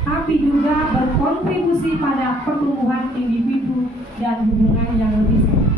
tapi juga berkontribusi pada pertumbuhan individu dan hubungan yang lebih sehat.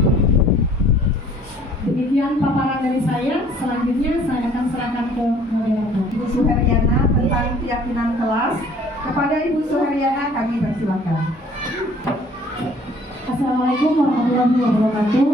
Demikian paparan dari saya. Selanjutnya saya akan serahkan ke moderator. Ibu Suheryana tentang keyakinan kelas. Kepada Ibu Suheryana kami persilakan. Assalamualaikum warahmatullahi wabarakatuh.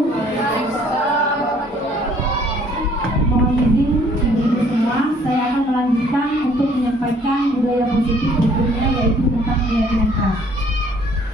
Mohon izin ibu-ibu semua, saya akan melanjutkan untuk menyampaikan budaya positif berikutnya, yaitu tentang keyakinan kelas.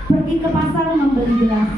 Pergi ke pasar membeli gelas.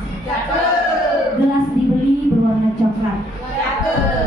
Gelas dibeli berwarna coklat.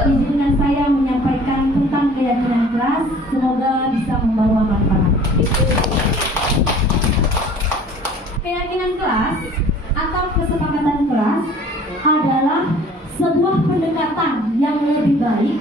Izinkan saya menyampaikan tentang keyakinan kelas, semoga bisa membawa manfaat. Keyakinan kelas atau kesepakatan kelas adalah sebuah pendekatan yang lebih baik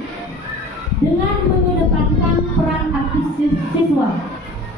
dengan mengedepankan peran aktif siswa.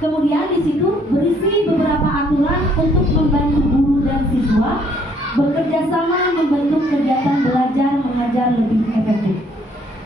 Kemudian di situ berisi beberapa aturan untuk membantu guru dan siswa bekerja sama membentuk kegiatan belajar mengajar lebih efektif.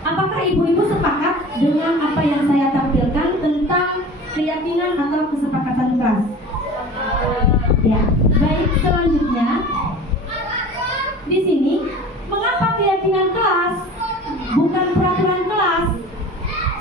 Apakah ibu-ibu sepakat dengan apa yang saya tampilkan tentang keyakinan atau kesepakatan kelas? Ya, baik, selanjutnya di sini mengapa keyakinan kelas bukan peraturan kelas?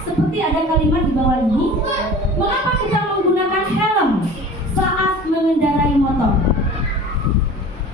Seperti ada kalimat di bawah ini, mengapa kita menggunakan helm saat mengendarai motor?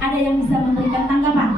Ada yang bisa memberikan tanggapan?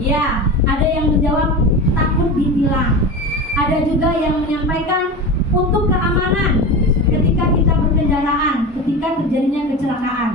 Ya, ada yang menjawab takut ditilang. Ada juga yang menyampaikan untuk keamanan ketika kita berkendaraan, ketika terjadinya kecelakaan.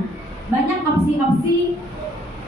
Banyak opsi-opsi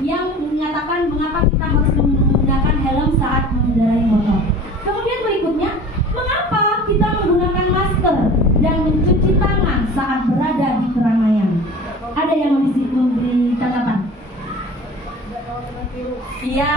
yang menyatakan mengapa kita harus menggunakan helm saat mengendarai motor. Kemudian berikutnya, mengapa kita menggunakan masker dan mencuci tangan saat berada di keramaian? Ada yang memberi tanggapan? Iya,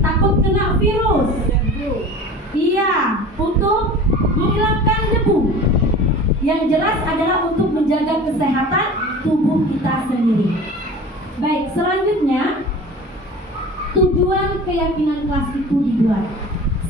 takut kena virus. Iya, untuk menghilangkan debu. Yang jelas adalah untuk menjaga kesehatan tubuh kita sendiri. Baik, selanjutnya tujuan keyakinan kelas itu dibuat.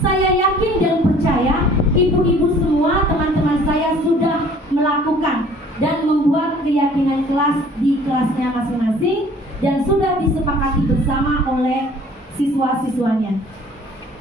Saya yakin dan percaya ibu-ibu semua, teman-teman saya sudah melakukan dan membuat keyakinan kelas di kelasnya masing-masing dan sudah disepakati bersama oleh siswa-siswanya.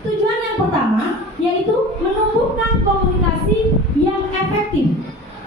Tujuan yang pertama yaitu menumbuhkan komunikasi yang efektif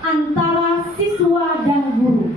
antara siswa dan guru.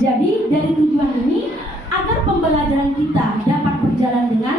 Jadi dari tujuan ini, agar pembelajaran kita dapat berjalan dengan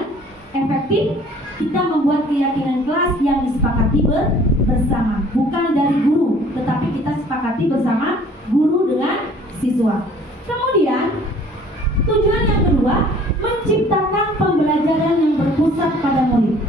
efektif, kita membuat keyakinan kelas yang disepakati bersama. Bukan dari guru, tetapi kita sepakati bersama guru dengan siswa. Kemudian, tujuan yang kedua, menciptakan pembelajaran yang berpusat pada murid.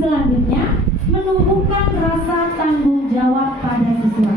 Selanjutnya, menumbuhkan rasa tanggung jawab pada siswa.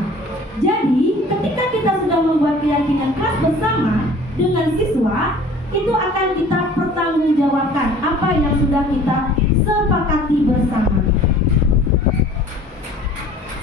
Jadi, ketika kita sudah membuat keyakinan kelas bersama dengan siswa, itu akan kita pertanggungjawabkan apa yang sudah kita sepakati bersama.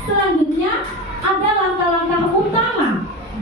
Selanjutnya, ada langkah-langkah utama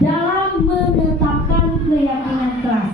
dalam menetapkan keyakinan kelas.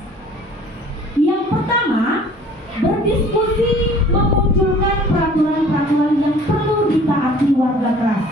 Yang pertama, berdiskusi memunculkan peraturan-peraturan yang perlu ditaati warga kelas.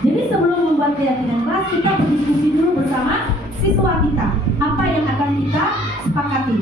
Jadi sebelum membuat keyakinan kelas, kita berdiskusi dulu bersama siswa kita, apa yang akan kita sepakati.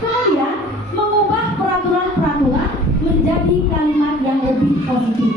Kemudian, mengubah peraturan-peraturan menjadi kalimat yang lebih positif.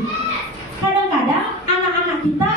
Kadang-kadang anak-anak kita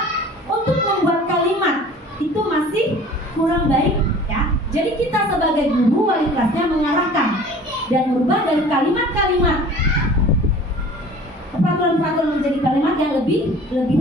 untuk membuat kalimat itu masih kurang baik, ya. Jadi kita sebagai guru, wali kelasnya mengarahkan dan merubah dari kalimat-kalimat peraturan-peraturan menjadi kalimat yang lebih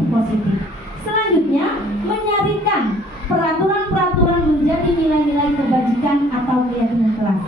positif. Selanjutnya, menyarikan peraturan-peraturan menjadi nilai-nilai kebajikan atau keyakinan kelas.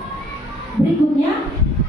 Berikutnya,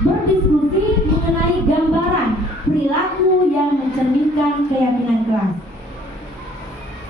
berdiskusi mengenai gambaran perilaku yang mencerminkan keyakinan kelas.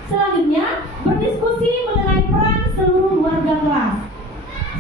Selanjutnya, berdiskusi mengenai peran seluruh warga kelas.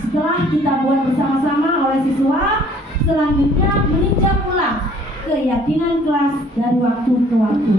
Setelah kita buat bersama-sama oleh siswa, selanjutnya meninjau ulang keyakinan kelas dari waktu ke waktu.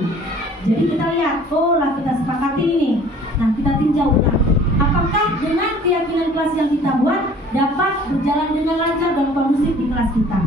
Jadi kita lihat, oh lah kita sepakati ini. Nah, kita tinjau ulang. Apakah dengan keyakinan kelas yang kita buat dapat berjalan dengan lancar dan kondusif di kelas kita?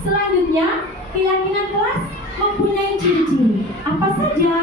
Selanjutnya, keyakinan kelas mempunyai ciri-ciri. Apa saja?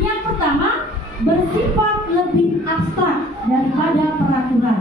Yang pertama, bersifat lebih abstrak daripada peraturan,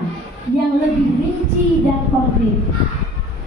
yang lebih rinci dan konkret.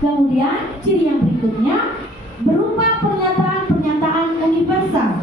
Kemudian, ciri yang berikutnya berupa pernyataan-pernyataan universal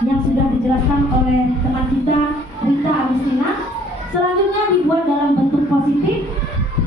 yang sudah dijelaskan oleh teman kita Rita Agustina. Selanjutnya dibuat dalam bentuk positif,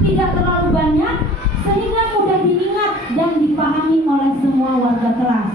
tidak terlalu banyak, sehingga mudah diingat dan dipahami oleh semua warga kelas.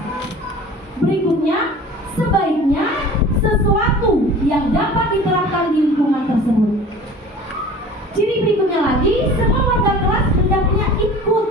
Berikutnya, sebaiknya sesuatu yang dapat diterapkan di lingkungan tersebut. Ciri berikutnya lagi, semua warga kelas hendaknya ikut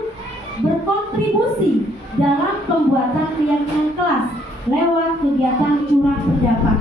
berkontribusi dalam pembuatan keyakinan kelas lewat kegiatan curah pendapat.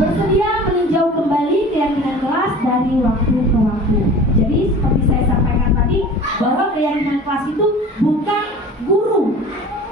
Bersedia meninjau kembali keyakinan kelas dari waktu ke waktu. Jadi seperti saya sampaikan tadi, bahwa keyakinan kelas itu bukan guru,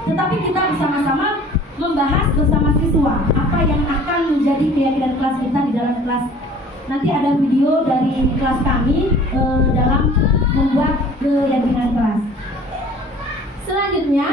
tetapi kita bersama-sama membahas bersama siswa apa yang akan menjadi keyakinan kelas kita di dalam kelas. Nanti ada video dari kelas kami dalam membuat keyakinan kelas. Selanjutnya,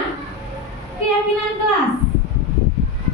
keyakinan kelas.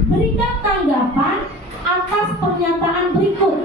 Berikan tanggapan atas pernyataan berikut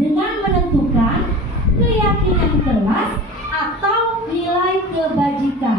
dengan menentukan keyakinan kelas atau nilai kebajikan.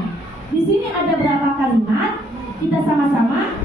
Di sini ada berapa kalimat? Kita sama-sama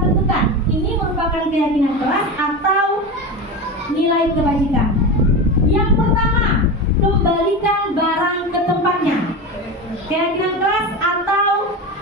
tentukan. Ini merupakan keyakinan kelas atau nilai kebajikan. Yang pertama, kembalikan barang ke tempatnya. Keyakinan kelas atau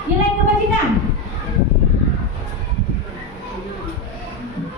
nilai kebajikan?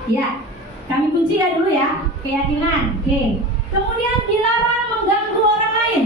Ya, kami kunci ya dulu ya. Keyakinan. Oke. Kemudian dilarang mengganggu orang lain.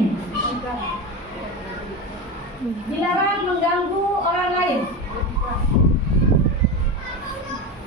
Dilarang mengganggu orang lain.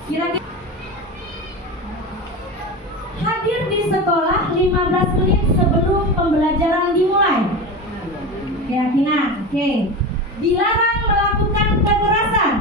Kira-kira hadir di sekolah 15 menit sebelum pembelajaran dimulai. Keyakinan. Oke. Dilarang melakukan kekerasan.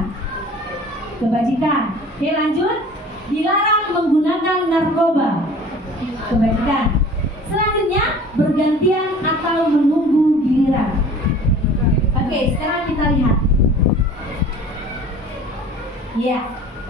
Kebajikan. Oke, lanjut. Dilarang menggunakan narkoba. Kebajikan. Selanjutnya, bergantian atau menunggu giliran. Oke, sekarang kita lihat. Ya,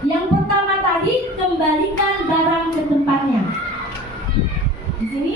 yang pertama tadi, kembalikan barang ke tempatnya. Di sini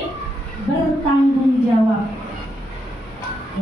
bertanggung jawab.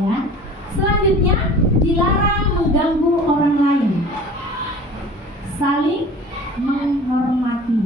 Ya. Selanjutnya, dilarang mengganggu orang lain. Saling menghormati.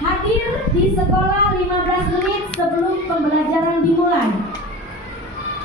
Hadir di sekolah 15 menit sebelum pembelajaran dimulai.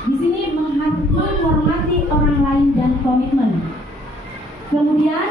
Di sini menghormati orang lain dan komitmen. Kemudian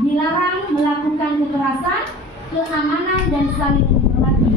dilarang melakukan kekerasan, keamanan dan saling menghormati.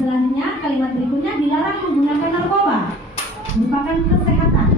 Selanjutnya kalimat berikutnya dilarang menggunakan narkoba, merupakan kesehatan.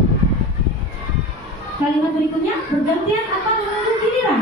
Kalimat berikutnya bergantian atau menunggu giliran,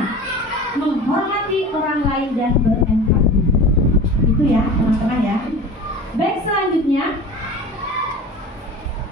menghormati orang lain dan berempati. Itu ya teman-teman ya. Baik, selanjutnya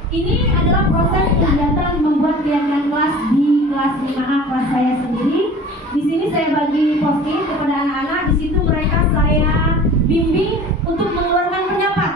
ini adalah proses kegiatan membuat keyakinan kelas di kelas 5A kelas saya sendiri. Di sini saya bagi post-it kepada anak-anak. Di situ mereka saya bimbing untuk mengeluarkan pendapat.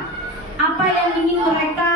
Apa yang ingin mereka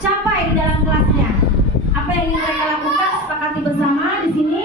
capai dalam kelasnya, apa yang ingin mereka lakukan, sepakati bersama. Di sini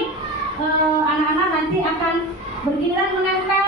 anak-anak nanti akan bergiliran menempel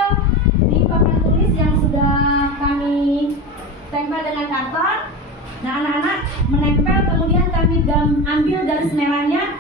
di papan tulis yang sudah kami tempel dengan karton. Nah, anak-anak menempel, kemudian kami ambil garis merahnya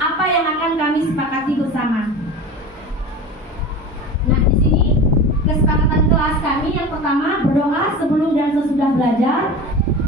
apa yang akan kami sepakati bersama. Nah, di sini kesepakatan kelas kami yang pertama berdoa sebelum dan sesudah belajar.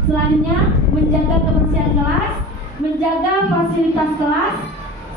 Selanjutnya menjaga kebersihan kelas, menjaga fasilitas kelas,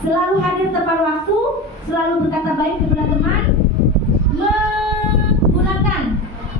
selalu hadir tepat waktu, selalu berkata baik kepada teman,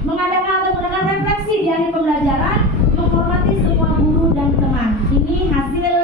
mengadakan atau menggunakan refleksi di akhir pembelajaran, menghormati semua guru dan teman. Ini hasil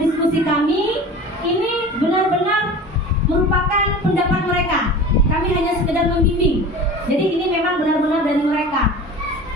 diskusi kami. Ini benar-benar merupakan pendapat mereka. Kami hanya sekedar membimbing. Jadi ini memang benar-benar dari mereka.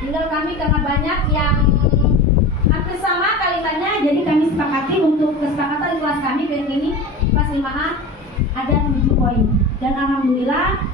Tinggal kami karena banyak yang hampir sama kalimatnya, jadi kami sepakati untuk kesepakatan kelas kami kali ini kelas 5A ada 7 poin. Dan alhamdulillah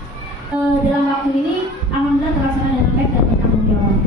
dalam waktu ini alhamdulillah terlaksana dengan baik dan bertanggung jawab.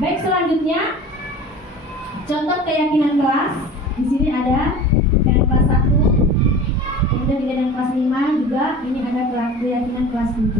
Baik, selanjutnya contoh keyakinan kelas. Di sini ada yang kelas 1, kemudian dengan kelas 5 juga ini ada keyakinan kelas 7.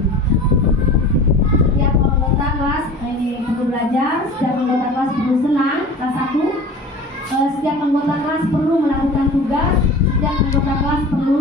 Setiap anggota kelas ini perlu belajar, setiap anggota kelas perlu senang, kelas 1. Setiap anggota kelas perlu melakukan tugas, setiap anggota kelas perlu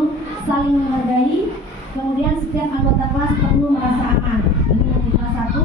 saling menghargai, kemudian setiap anggota kelas perlu merasa aman. Ini yang di kelas 1.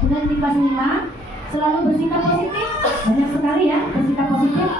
Kemudian di kelas 5 selalu bersikap positif, banyak sekali ya bersikap positif,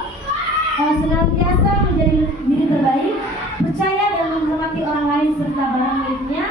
senantiasa menjadi diri terbaik, percaya dan menghormati orang lain serta barang miliknya,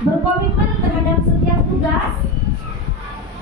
berkomitmen terhadap setiap tugas,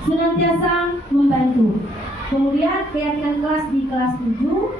senantiasa membantu. Kemudian keyakinan kelas di kelas 7,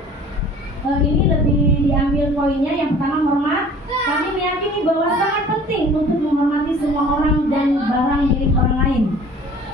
ini lebih diambil poinnya. Yang pertama, hormat. Kami meyakini bahwa sangat penting untuk menghormati semua orang dan barang milik orang lain.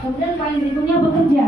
Kemudian poin berikutnya, bekerja.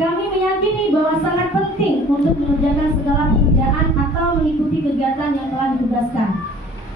Kami meyakini bahwa sangat penting untuk mengerjakan segala pekerjaan atau mengikuti kegiatan yang telah ditugaskan.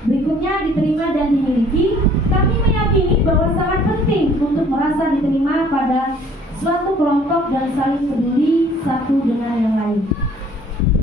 Berikutnya, diterima dan dimiliki. Kami meyakini bahwa sangat penting untuk merasa diterima pada suatu kelompok dan saling peduli satu dengan yang lain.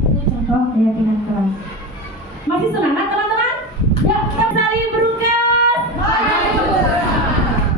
Itu contoh keyakinan kelas. Masih semangat teman-teman? Ya, kita saling berukas.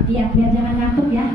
Iya, biar jangan ngantuk ya.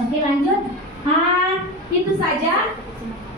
Oke, lanjut. Itu saja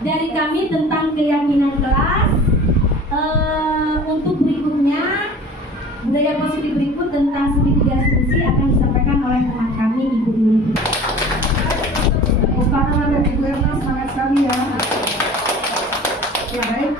dari kami tentang keyakinan kelas. Untuk berikutnya, budaya positif berikut tentang segitiga diskusi akan disampaikan oleh teman kami, Ibu Yuli. Tepuk tangan dari Ibu Erna, semangat sekali ya. Ya, baik.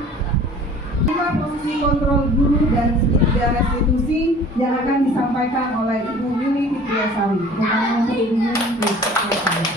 5 posisi kontrol guru dan segitiga restitusi yang akan disampaikan oleh Ibu Yuli Fitriasari. Tepuk tangan untuk Ibu Yuli Fitriasari.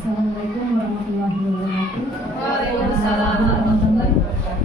Assalamualaikum warahmatullahi wabarakatuh. Waalaikumsalam. Teman-teman,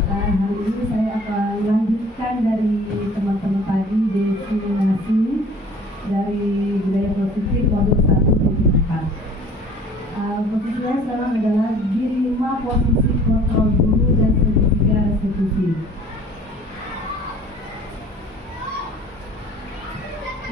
hari ini saya akan lanjutkan dari teman-teman tadi definisi dari budaya positif modul 1 dan 4. Posisi saya sekarang adalah di 5 posisi kontrol guru dan segitiga restitusi.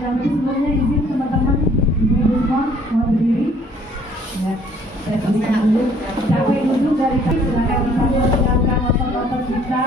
Nah, sebelumnya izin teman-teman, ibu-ibu semua mau berdiri. Ya, saya berikan dulu. Capek duduk dari kaki, silakan kita meninggalkan motor-motor kita.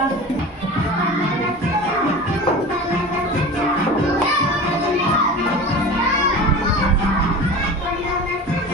Ayo teman-teman,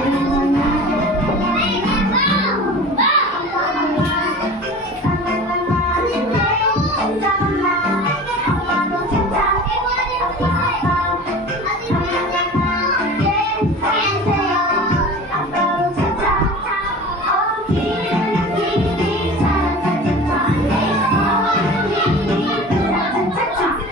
ayo semuanya.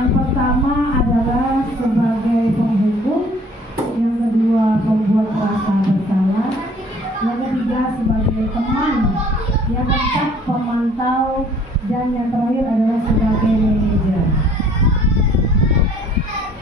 Yang pertama adalah sebagai penghukum, yang kedua pembuat rasa bersalah, yang ketiga sebagai teman, yang keempat pemantau, dan yang terakhir adalah sebagai manajer.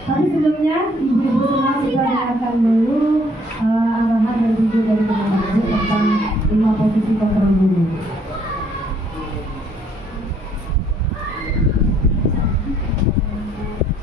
Tapi sebelumnya ibu-ibu semua kita dengarkan dulu arahan dan video dari Kemendagri tentang 5 posisi kontrol guru.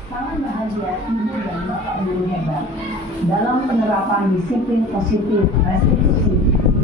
Sangat bahagia ibu dan bapak guru hebat. Dalam penerapan disiplin positif restitusi,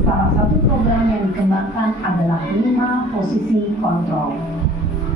salah satu program yang dikembangkan adalah 5 posisi kontrol.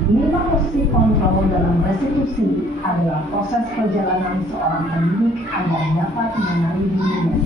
5 posisi kontrol dalam restitusi adalah proses perjalanan seorang pendidik agar dapat mengenali dirinya.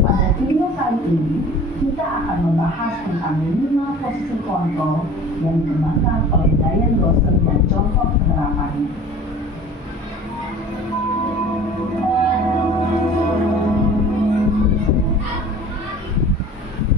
Pada video kali ini, kita akan membahas tentang 5 posisi kontrol yang dikembangkan oleh Diane Gosser dan contoh penerapannya.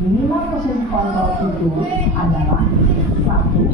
Lima posisi kontrol itu adalah 1.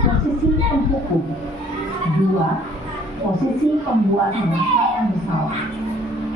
Posisi penghukum, 2. Posisi pembuat merasakan bersalah,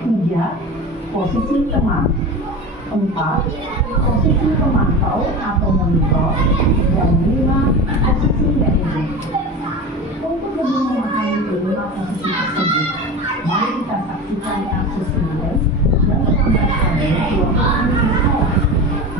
3. Posisi teman, 4. Posisi pemantau atau monitor, dan 5. Posisi manajer. Untuk lebih memahami 5 posisi tersebut, mari kita saksikan kasus ini yang menambahkan 2 posisi sekolah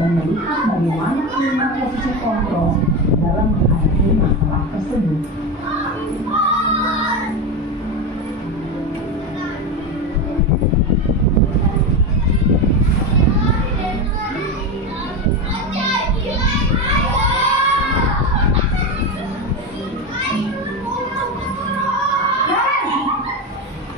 dan melihat bagaimana 5 posisi kontrol dalam menghadapi masalah tersebut.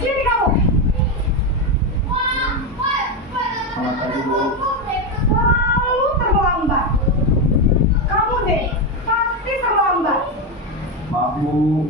Sini kamu. Selamat pagi, Bu. Selalu terlambat. Kamu deh, pasti terlambat. Maaf, Bu.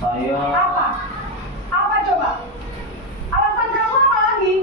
Saya Apa? Apa coba? Alasan kamu apa lagi?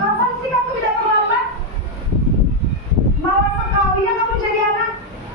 Kapan sih kamu tidak terlambat? Malas sekali ya kamu jadi anak.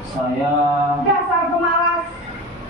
saya Dasar pemalas.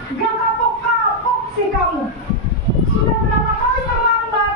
Gak kapok-kapok sih kamu. Sudah berapa kali terlambat?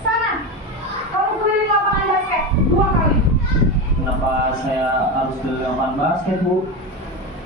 Sana, kamu keliling lapangan basket 2 kali. kenapa saya harus ke lapangan basket, Bu?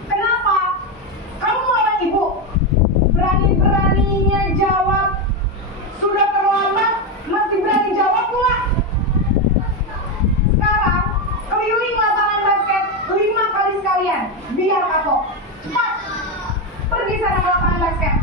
Kenapa? Kamu mau lawan ibu? Berani-beraninya jawab. Sudah terlambat, masih berani jawab pula. Sekarang, keliling lapangan basket 5 kali sekalian. Biar kapok. Cepat. Pergi sana ke lapangan basket.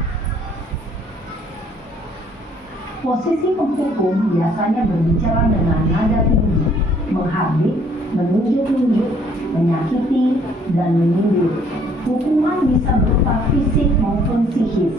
Posisi penghukum biasanya berbicara dengan nada tinggi, menghardik, menunjuk-nunjuk, menyakiti, dan menyindir. Hukuman bisa berupa fisik maupun psikis.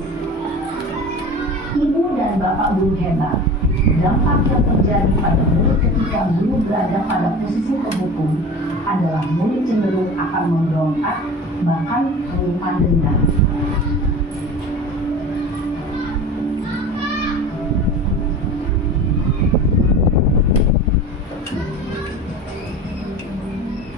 Ibu dan bapak guru hebat, dampak yang terjadi pada murid ketika guru berada pada posisi penghukum adalah murid cenderung akan memberontak, bahkan menyimpan dendam.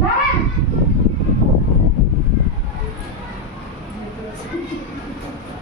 Naren!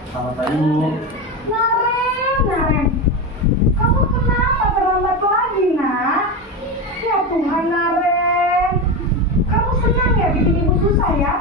Selamat pagi, Bu. Naren. Kamu kenapa terlambat lagi, nak? Ya Tuhan, Naren. Kamu senang ya bikin ibu susah ya?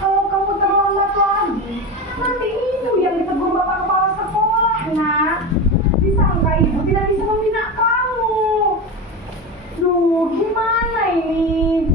Kalau kamu terlambat lagi, nanti ibu yang ditegur bapak kepala sekolah, nak. Disangka ibu tidak bisa membina kamu. Duh, gimana ini?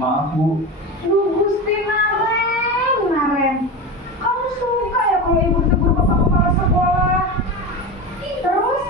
Maaf, Bu. Duh, Gusti Naren. Kamu suka ya kalau ibu tegur bapak kepala sekolah? Terus,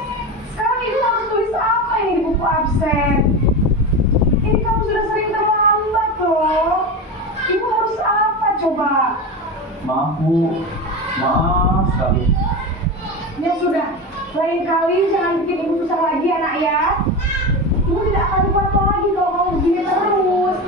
sekarang ibu harus tulis apa ini di buku absen? Ini kamu sudah sering terlambat loh. Ibu harus apa coba? Maaf, Bu. Maaf sekali. Ya sudah, lain kali jangan bikin ibu susah lagi anak ya. Ibu tidak akan kuat lagi kalau kamu begini terus.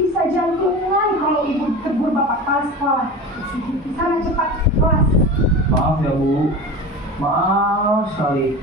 Bisa jantungan kalau ibu tegur bapak kepala sekolah. Sana cepat kelas. Maaf ya, Bu. Maaf sekali.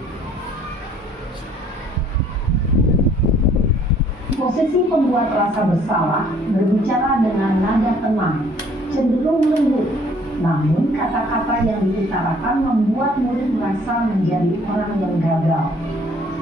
Posisi pembuat rasa bersalah berbicara dengan nada tenang, cenderung lembut. Namun kata-kata yang diutarakan membuat murid merasa menjadi orang yang gagal,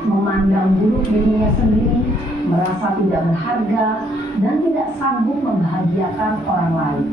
memandang buruk dirinya sendiri, merasa tidak berharga, dan tidak sanggup membahagiakan orang lain.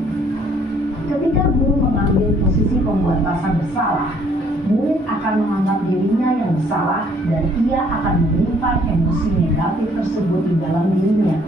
Ketika guru mengambil posisi pembuat rasa bersalah, murid akan menganggap dirinya yang bersalah dan ia akan menyimpan emosi negatif tersebut di dalam dirinya.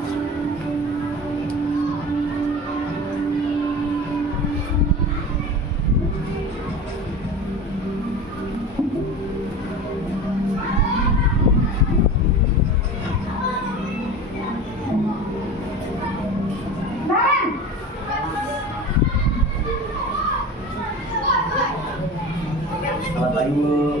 Selamat pagi Bu.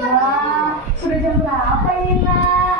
Wah, sudah jam berapa ini nak?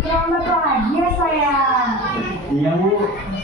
Terlambat lagi ya sayang. Iya Bu,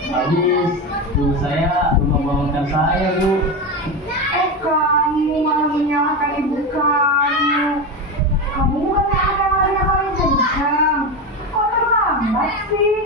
habis ibu saya membangunkan saya Bu. Kamu malah menyalahkan ibu kamu. Kamu bukan anak yang larinya paling kencang. Kok terlambat sih?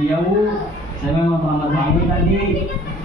Iya Bu, saya memang terlambat bangun tadi.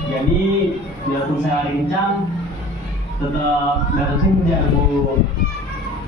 Jadi biarpun saya lari kencang, tetap gak kenyang Bu.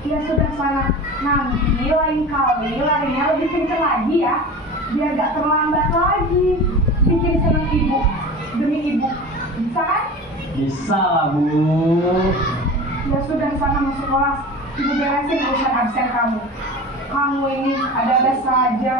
Ya sudah sana. Nanti lain kali larinya lebih kencang lagi ya. Biar gak terlambat lagi. Bikin senang ibu. Demi ibu. Bisa kan? Bisa lah Bu. Ya sudah sana masuk kelas. Ibu beresin urusan absen kamu. Kamu ini ada-ada saja.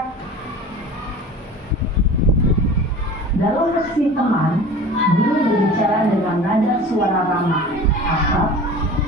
Dalam posisi teman, guru berbicara dengan nada suara ramah, akrab,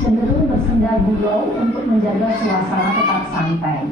cenderung bersenda gurau untuk menjaga suasana tetap santai.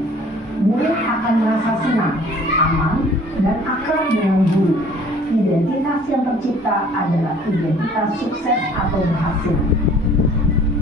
Murid akan merasa senang, aman, dan akrab dengan guru. Identitas yang tercipta adalah identitas sukses atau berhasil.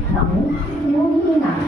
Namun, perlu diingat,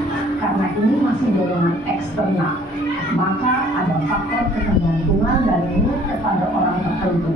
karena ini masih dorongan eksternal, maka ada faktor ketergantungan dari murid kepada orang tertentu.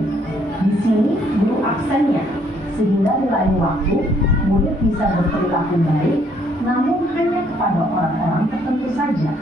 Di sini, guru absennya, sehingga di lain waktu, murid bisa berperilaku baik, namun hanya kepada orang-orang tertentu saja.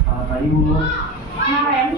Selamat pagi Bu. Kemarin,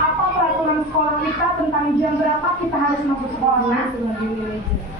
apa peraturan sekolah kita tentang jam berapa kita harus masuk sekolah? Nak?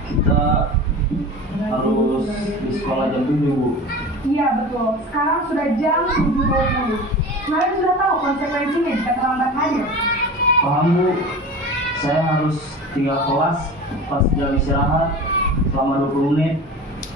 Kita harus di sekolah jam 7 Bu. Iya betul. Sekarang sudah jam 7.20. Kalian sudah tahu konsekuensinya jika terlambat hadir. Paham Bu. Saya harus tinggal kelas pas jam istirahat selama 20 menit.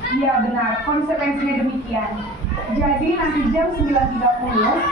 Iya benar. Konsekuensinya demikian. Jadi nanti jam 9.30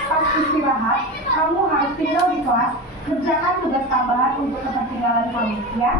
pas istirahat, kamu harus tinggal di kelas, kerjakan tugas tambahan untuk ketertinggalan kamu, ya?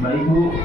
Baik Bu.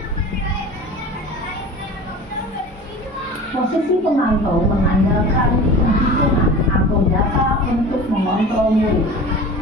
Posisi pemantau mengandalkan penghitungan atau data untuk mengontrol murid.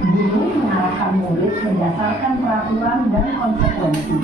Guru mengarahkan murid berdasarkan peraturan dan konsekuensi.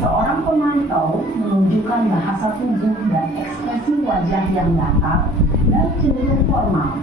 Seorang pemantau menunjukkan bahasa tubuh dan ekspresi wajah yang datar dan cenderung formal.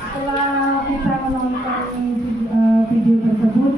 Setelah kita menonton video tersebut,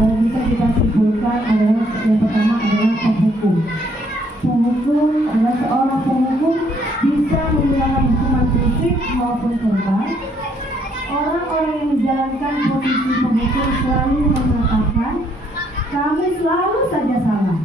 bisa kita simpulkan adalah yang pertama adalah penghukum. Penghukum adalah seorang penghukum bisa menggunakan hukuman fisik maupun verbal. Orang-orang yang menjalankan posisi penghukum selalu mengatakan kami selalu saja salah,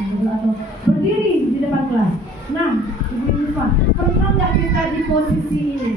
atau berdiri di depan kelas. Nah, Ibu Yufa, pernah nggak kita di posisi ini?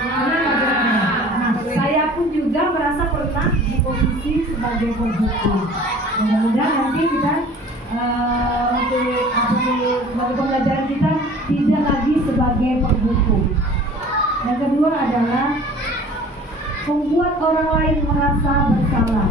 Nah, saya pun juga merasa pernah di posisi sebagai penghukum. Mudah-mudahan nanti kita untuk pembelajaran kita tidak lagi sebagai penghukum. Yang kedua adalah membuat orang lain merasa bersalah.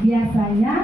Biasanya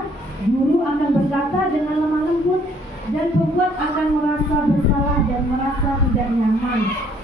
guru akan berkata dengan lemah lembut dan pembuat akan merasa bersalah dan merasa tidak nyaman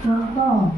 Contoh,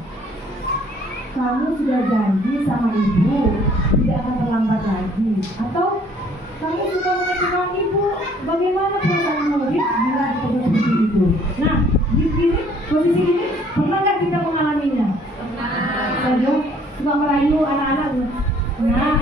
kamu sudah janji sama ibu tidak akan terlambat lagi, atau kamu suka mengecewakan ibu, bagaimana perasaan murid bila kita seperti itu? Nah, di sini, posisi ini, pernah nggak kita mengalaminya? Pernah. Suka merayu anak-anak. Nah,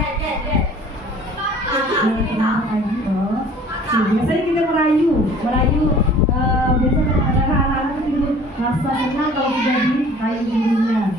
biasanya kita merayu, biasanya kadang-kadang anak-anak itu rasa senang kalau sudah dirayu dirinya.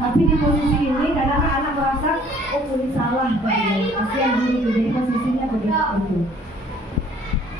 Tapi di posisi ini kadang anak merasa, oh ini salah, kasihan guru, jadi posisinya begitu.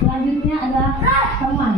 Selanjutnya adalah teman.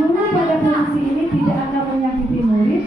Guru pada posisi ini tidak akan menyakiti murid,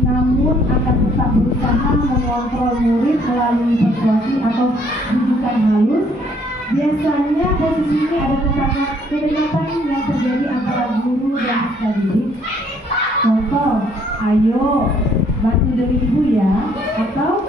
namun akan tetap berusaha mengontrol murid melalui persuasi atau bujukan halus. Biasanya posisi ini ada kedekatan yang terjadi antara guru dan peserta didik. Contoh, ayo bantu demi ibu ya, atau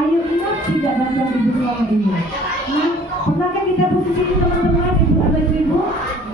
ayo ingat tidak bantu ibu selama ini. Nah, pernahkah kita posisi ini teman-teman, ibu atau ibu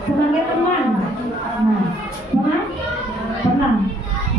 sebagai teman? Nah, pernah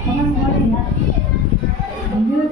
semua ya. Lanjut.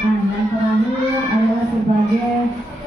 Nah, yang terakhir adalah sebagai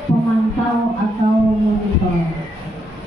pemantau atau monitor.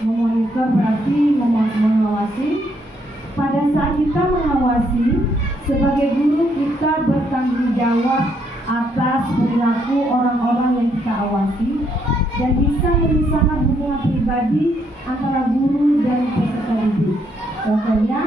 Memonitor berarti mengawasi. Pada saat kita mengawasi, sebagai guru kita bertanggung jawab atas perilaku orang-orang yang kita awasi dan bisa memisahkan hubungan pribadi antara guru dan peserta didik. Contohnya,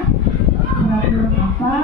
peraturan apa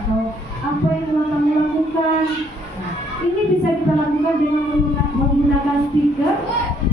atau apa yang telah kamu lakukan. Nah, ini bisa kita lakukan dengan menggunakan stiker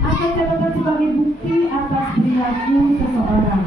atau catatan sebagai bukti atas perilaku seseorang.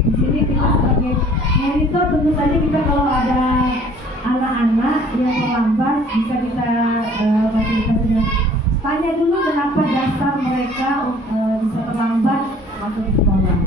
Di sini kita sebagai monitor, tentu saja kita kalau ada anak-anak yang terlambat bisa kita fasilitasi. Tanya dulu kenapa dasar mereka bisa terlambat masuk ke sekolah.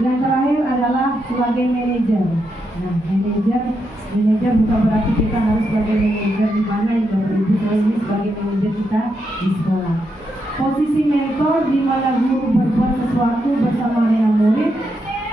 Yang terakhir adalah sebagai manajer. Nah, manajer bukan berarti kita harus sebagai manajer di mana ya Bapak Ibu, ini sebagai manajer kita di sekolah. Posisi mentor di mana guru berbuat sesuatu bersama dengan murid,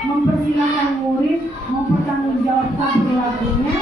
mempersilahkan murid mempertanggungjawabkan perilakunya,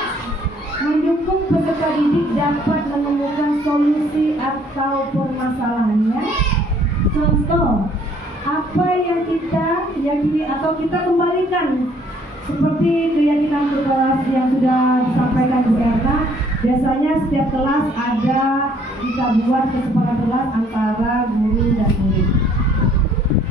mendukung peserta didik dapat menemukan solusi atau permasalahannya. Contoh, apa yang kita yakini atau kita kembalikan seperti keyakinan berkelas yang sudah disampaikan Bu Erna. Biasanya setiap kelas ada kita buat kesepakatan kelas antara guru dan murid.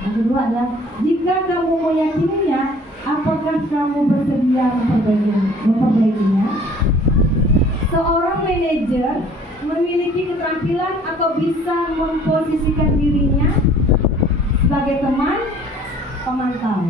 Yang kedua adalah jika kamu meyakininya, apakah kamu bersedia memperbaikinya? Seorang manajer memiliki keterampilan atau bisa memposisikan dirinya sebagai teman pemantau.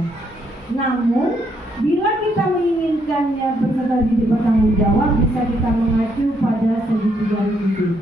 Namun, bila kita menginginkannya peserta didik bertanggung jawab, bisa kita mengacu pada segitiga itu.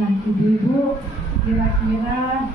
Nah, ibu-ibu, kira-kira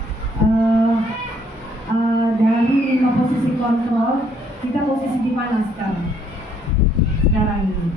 dari 5 posisi kontrol, kita posisi di mana sekarang? Sekarang ini.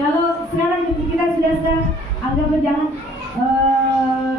Kalau sekarang kita sudah anggap jangan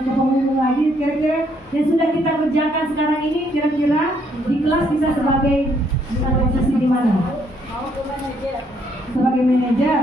ke penghubung lagi, kira-kira yang sudah kita kerjakan sekarang ini kira-kira di kelas bisa sebagai posisi di mana? Sebagai manajer.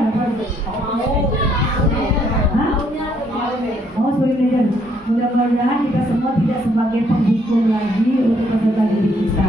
Oh, sebagai manajer. Mudah-mudahan kita semua tidak sebagai penghukum lagi untuk peserta didik kita.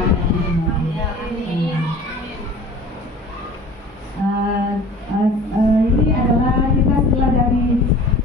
Ini adalah kita setelah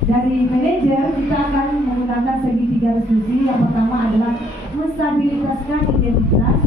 dari manajer, kita akan menggunakan segitiga diskusi. Yang pertama adalah menstabilitaskan identitas.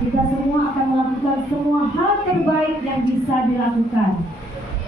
Kita semua akan melakukan semua hal terbaik yang bisa dilakukan.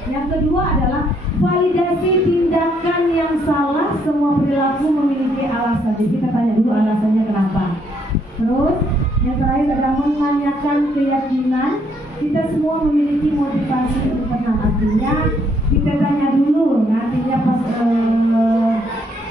Yang kedua adalah validasi tindakan yang salah. Semua perilaku memiliki alasan. Jadi kita tanya dulu alasannya kenapa. Terus yang terakhir adalah menanyakan keyakinan. Kita semua memiliki motivasi internal. Artinya kita tanya dulu, nantinya pas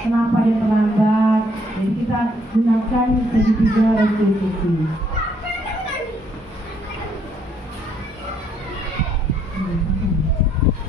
kenapa dia terlambat. Jadi kita gunakan segitiga restitusi.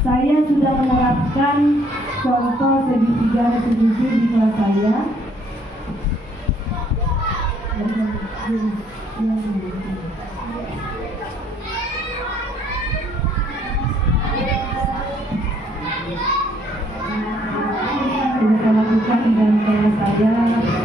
Saya sudah menerapkan contoh segitiga restitusi di kelas saya. Kita lakukan dengan cara saja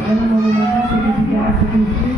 dalam menggunakan segitiga eksekusi.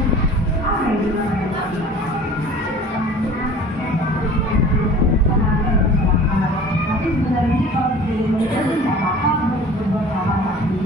Tapi sebenarnya kalau jadi manajer tidak apa-apa berbuat hal tapi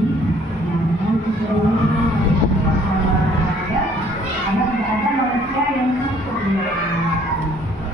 jangan disuruh ya karena tidak ada manusia yang cukup dia.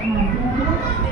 Nah,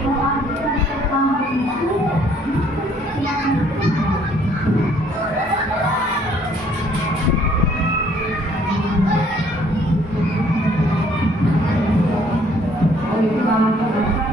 kalau kita pertama itu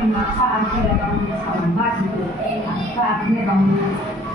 maka artinya datang sahabat gitu, maka artinya bangun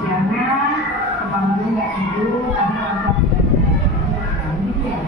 siangan, kebangunnya nggak tidur karena apa gitu ya.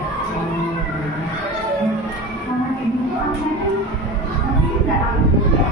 Karena kayak gitu artinya tapi tidak aktif ya.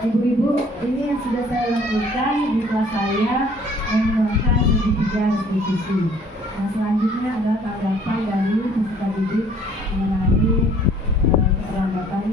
Ibu-ibu, ini yang sudah saya lakukan di kelas saya menggunakan segitiga eksekusi. Nah, selanjutnya adalah tanggapan dari peserta didik mengenai keterlambatan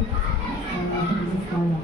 pendidik sekolah.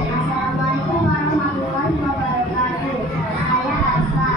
Assalamualaikum warahmatullahi wabarakatuh. Saya Asa.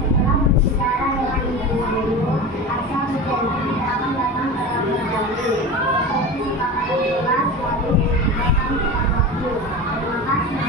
Setelah berbicara dengan ibu guru, Asa berjanji tidak akan datang terlambat lagi. Seperti pakaian kelas, wajib datang tepat waktu. Terima kasih.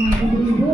Ibu-ibu,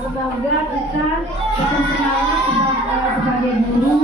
semoga kita semangat sebagai guru,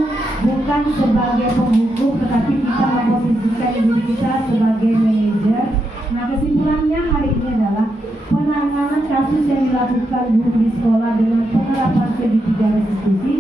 bukan sebagai pembuku, tetapi kita memposisikan diri kita sebagai manajer. Nah, kesimpulannya hari ini adalah penanganan kasus yang dilakukan guru di sekolah dengan penerapan segitiga eksekusi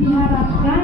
diharapkan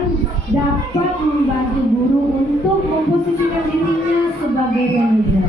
dapat membantu guru untuk memposisikan dirinya sebagai manajer.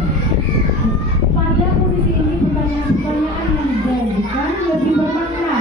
Pada posisi ini pertanyaan-pertanyaan yang dijadikan lebih bermakna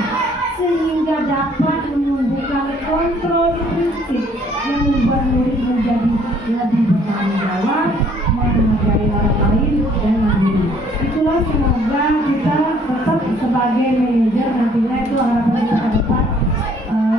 sehingga dapat menumbuhkan kontrol prinsip yang membuat murid menjadi lebih bertanggung jawab, menghargai orang lain dan mandiri. Itulah semoga kita tetap sebagai manajer nantinya itu harapan kita ke depan.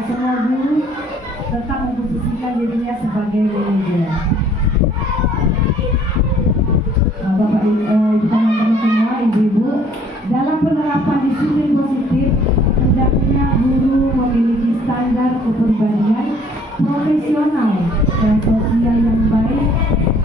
Semua guru tetap memposisikan dirinya sebagai manajer. Bapak Ibu teman-teman semua, ibu-ibu, dalam penerapan disiplin positif, hendaknya guru memiliki standar kepribadian profesional dan sosial yang baik,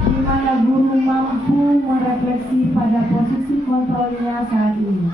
di mana guru mampu merefleksi pada posisi kontrolnya saat ini.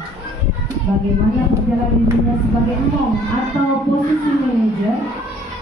Bagaimana perjalanan dirinya sebagai emong atau posisi manajer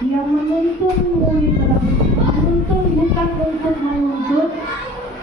yang menuntun murid menuntun bukan untuk menuntut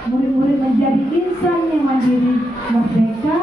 murid-murid menjadi insan yang mandiri, merdeka,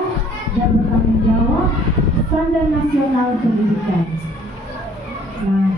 dan bertanggung jawab standar nasional pendidikan. Nah,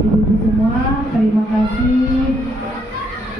ibu-ibu semua, terima kasih.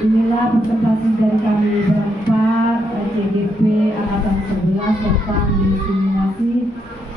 Inilah presentasi dari kami berempat, CGP Angkatan 11 tentang diskriminasi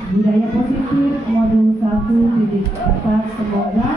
budaya positif modul 1.4. Semoga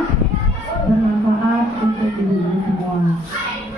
bermanfaat untuk ibu-ibu semua.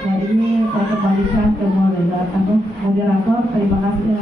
Hari ini saya kembalikan ke moderator. Terima kasih.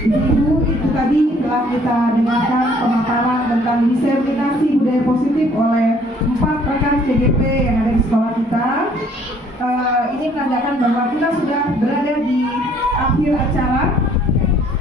Ibu itu tadi telah kita dengarkan pemaparan tentang diseminasi budaya positif oleh 4 rekan CGP yang ada di sekolah kita. Ini menandakan bahwa kita sudah berada di akhir acara,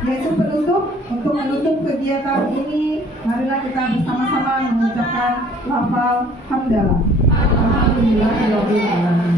yaitu penutup. Untuk menutup kegiatan ini, marilah kita bersama-sama mengucapkan lafal hamdalah. Alhamdulillahirabbil alamin.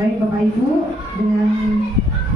Baik Bapak Ibu, dengan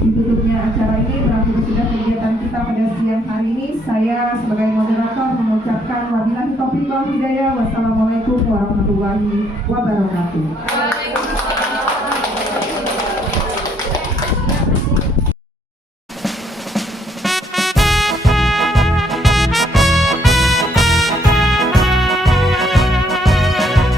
ditutupnya acara ini berakhir sudah kegiatan kita pada siang hari ini. Saya sebagai moderator mengucapkan wabillahi taufiq wal hidayah. Wassalamualaikum warahmatullahi wabarakatuh.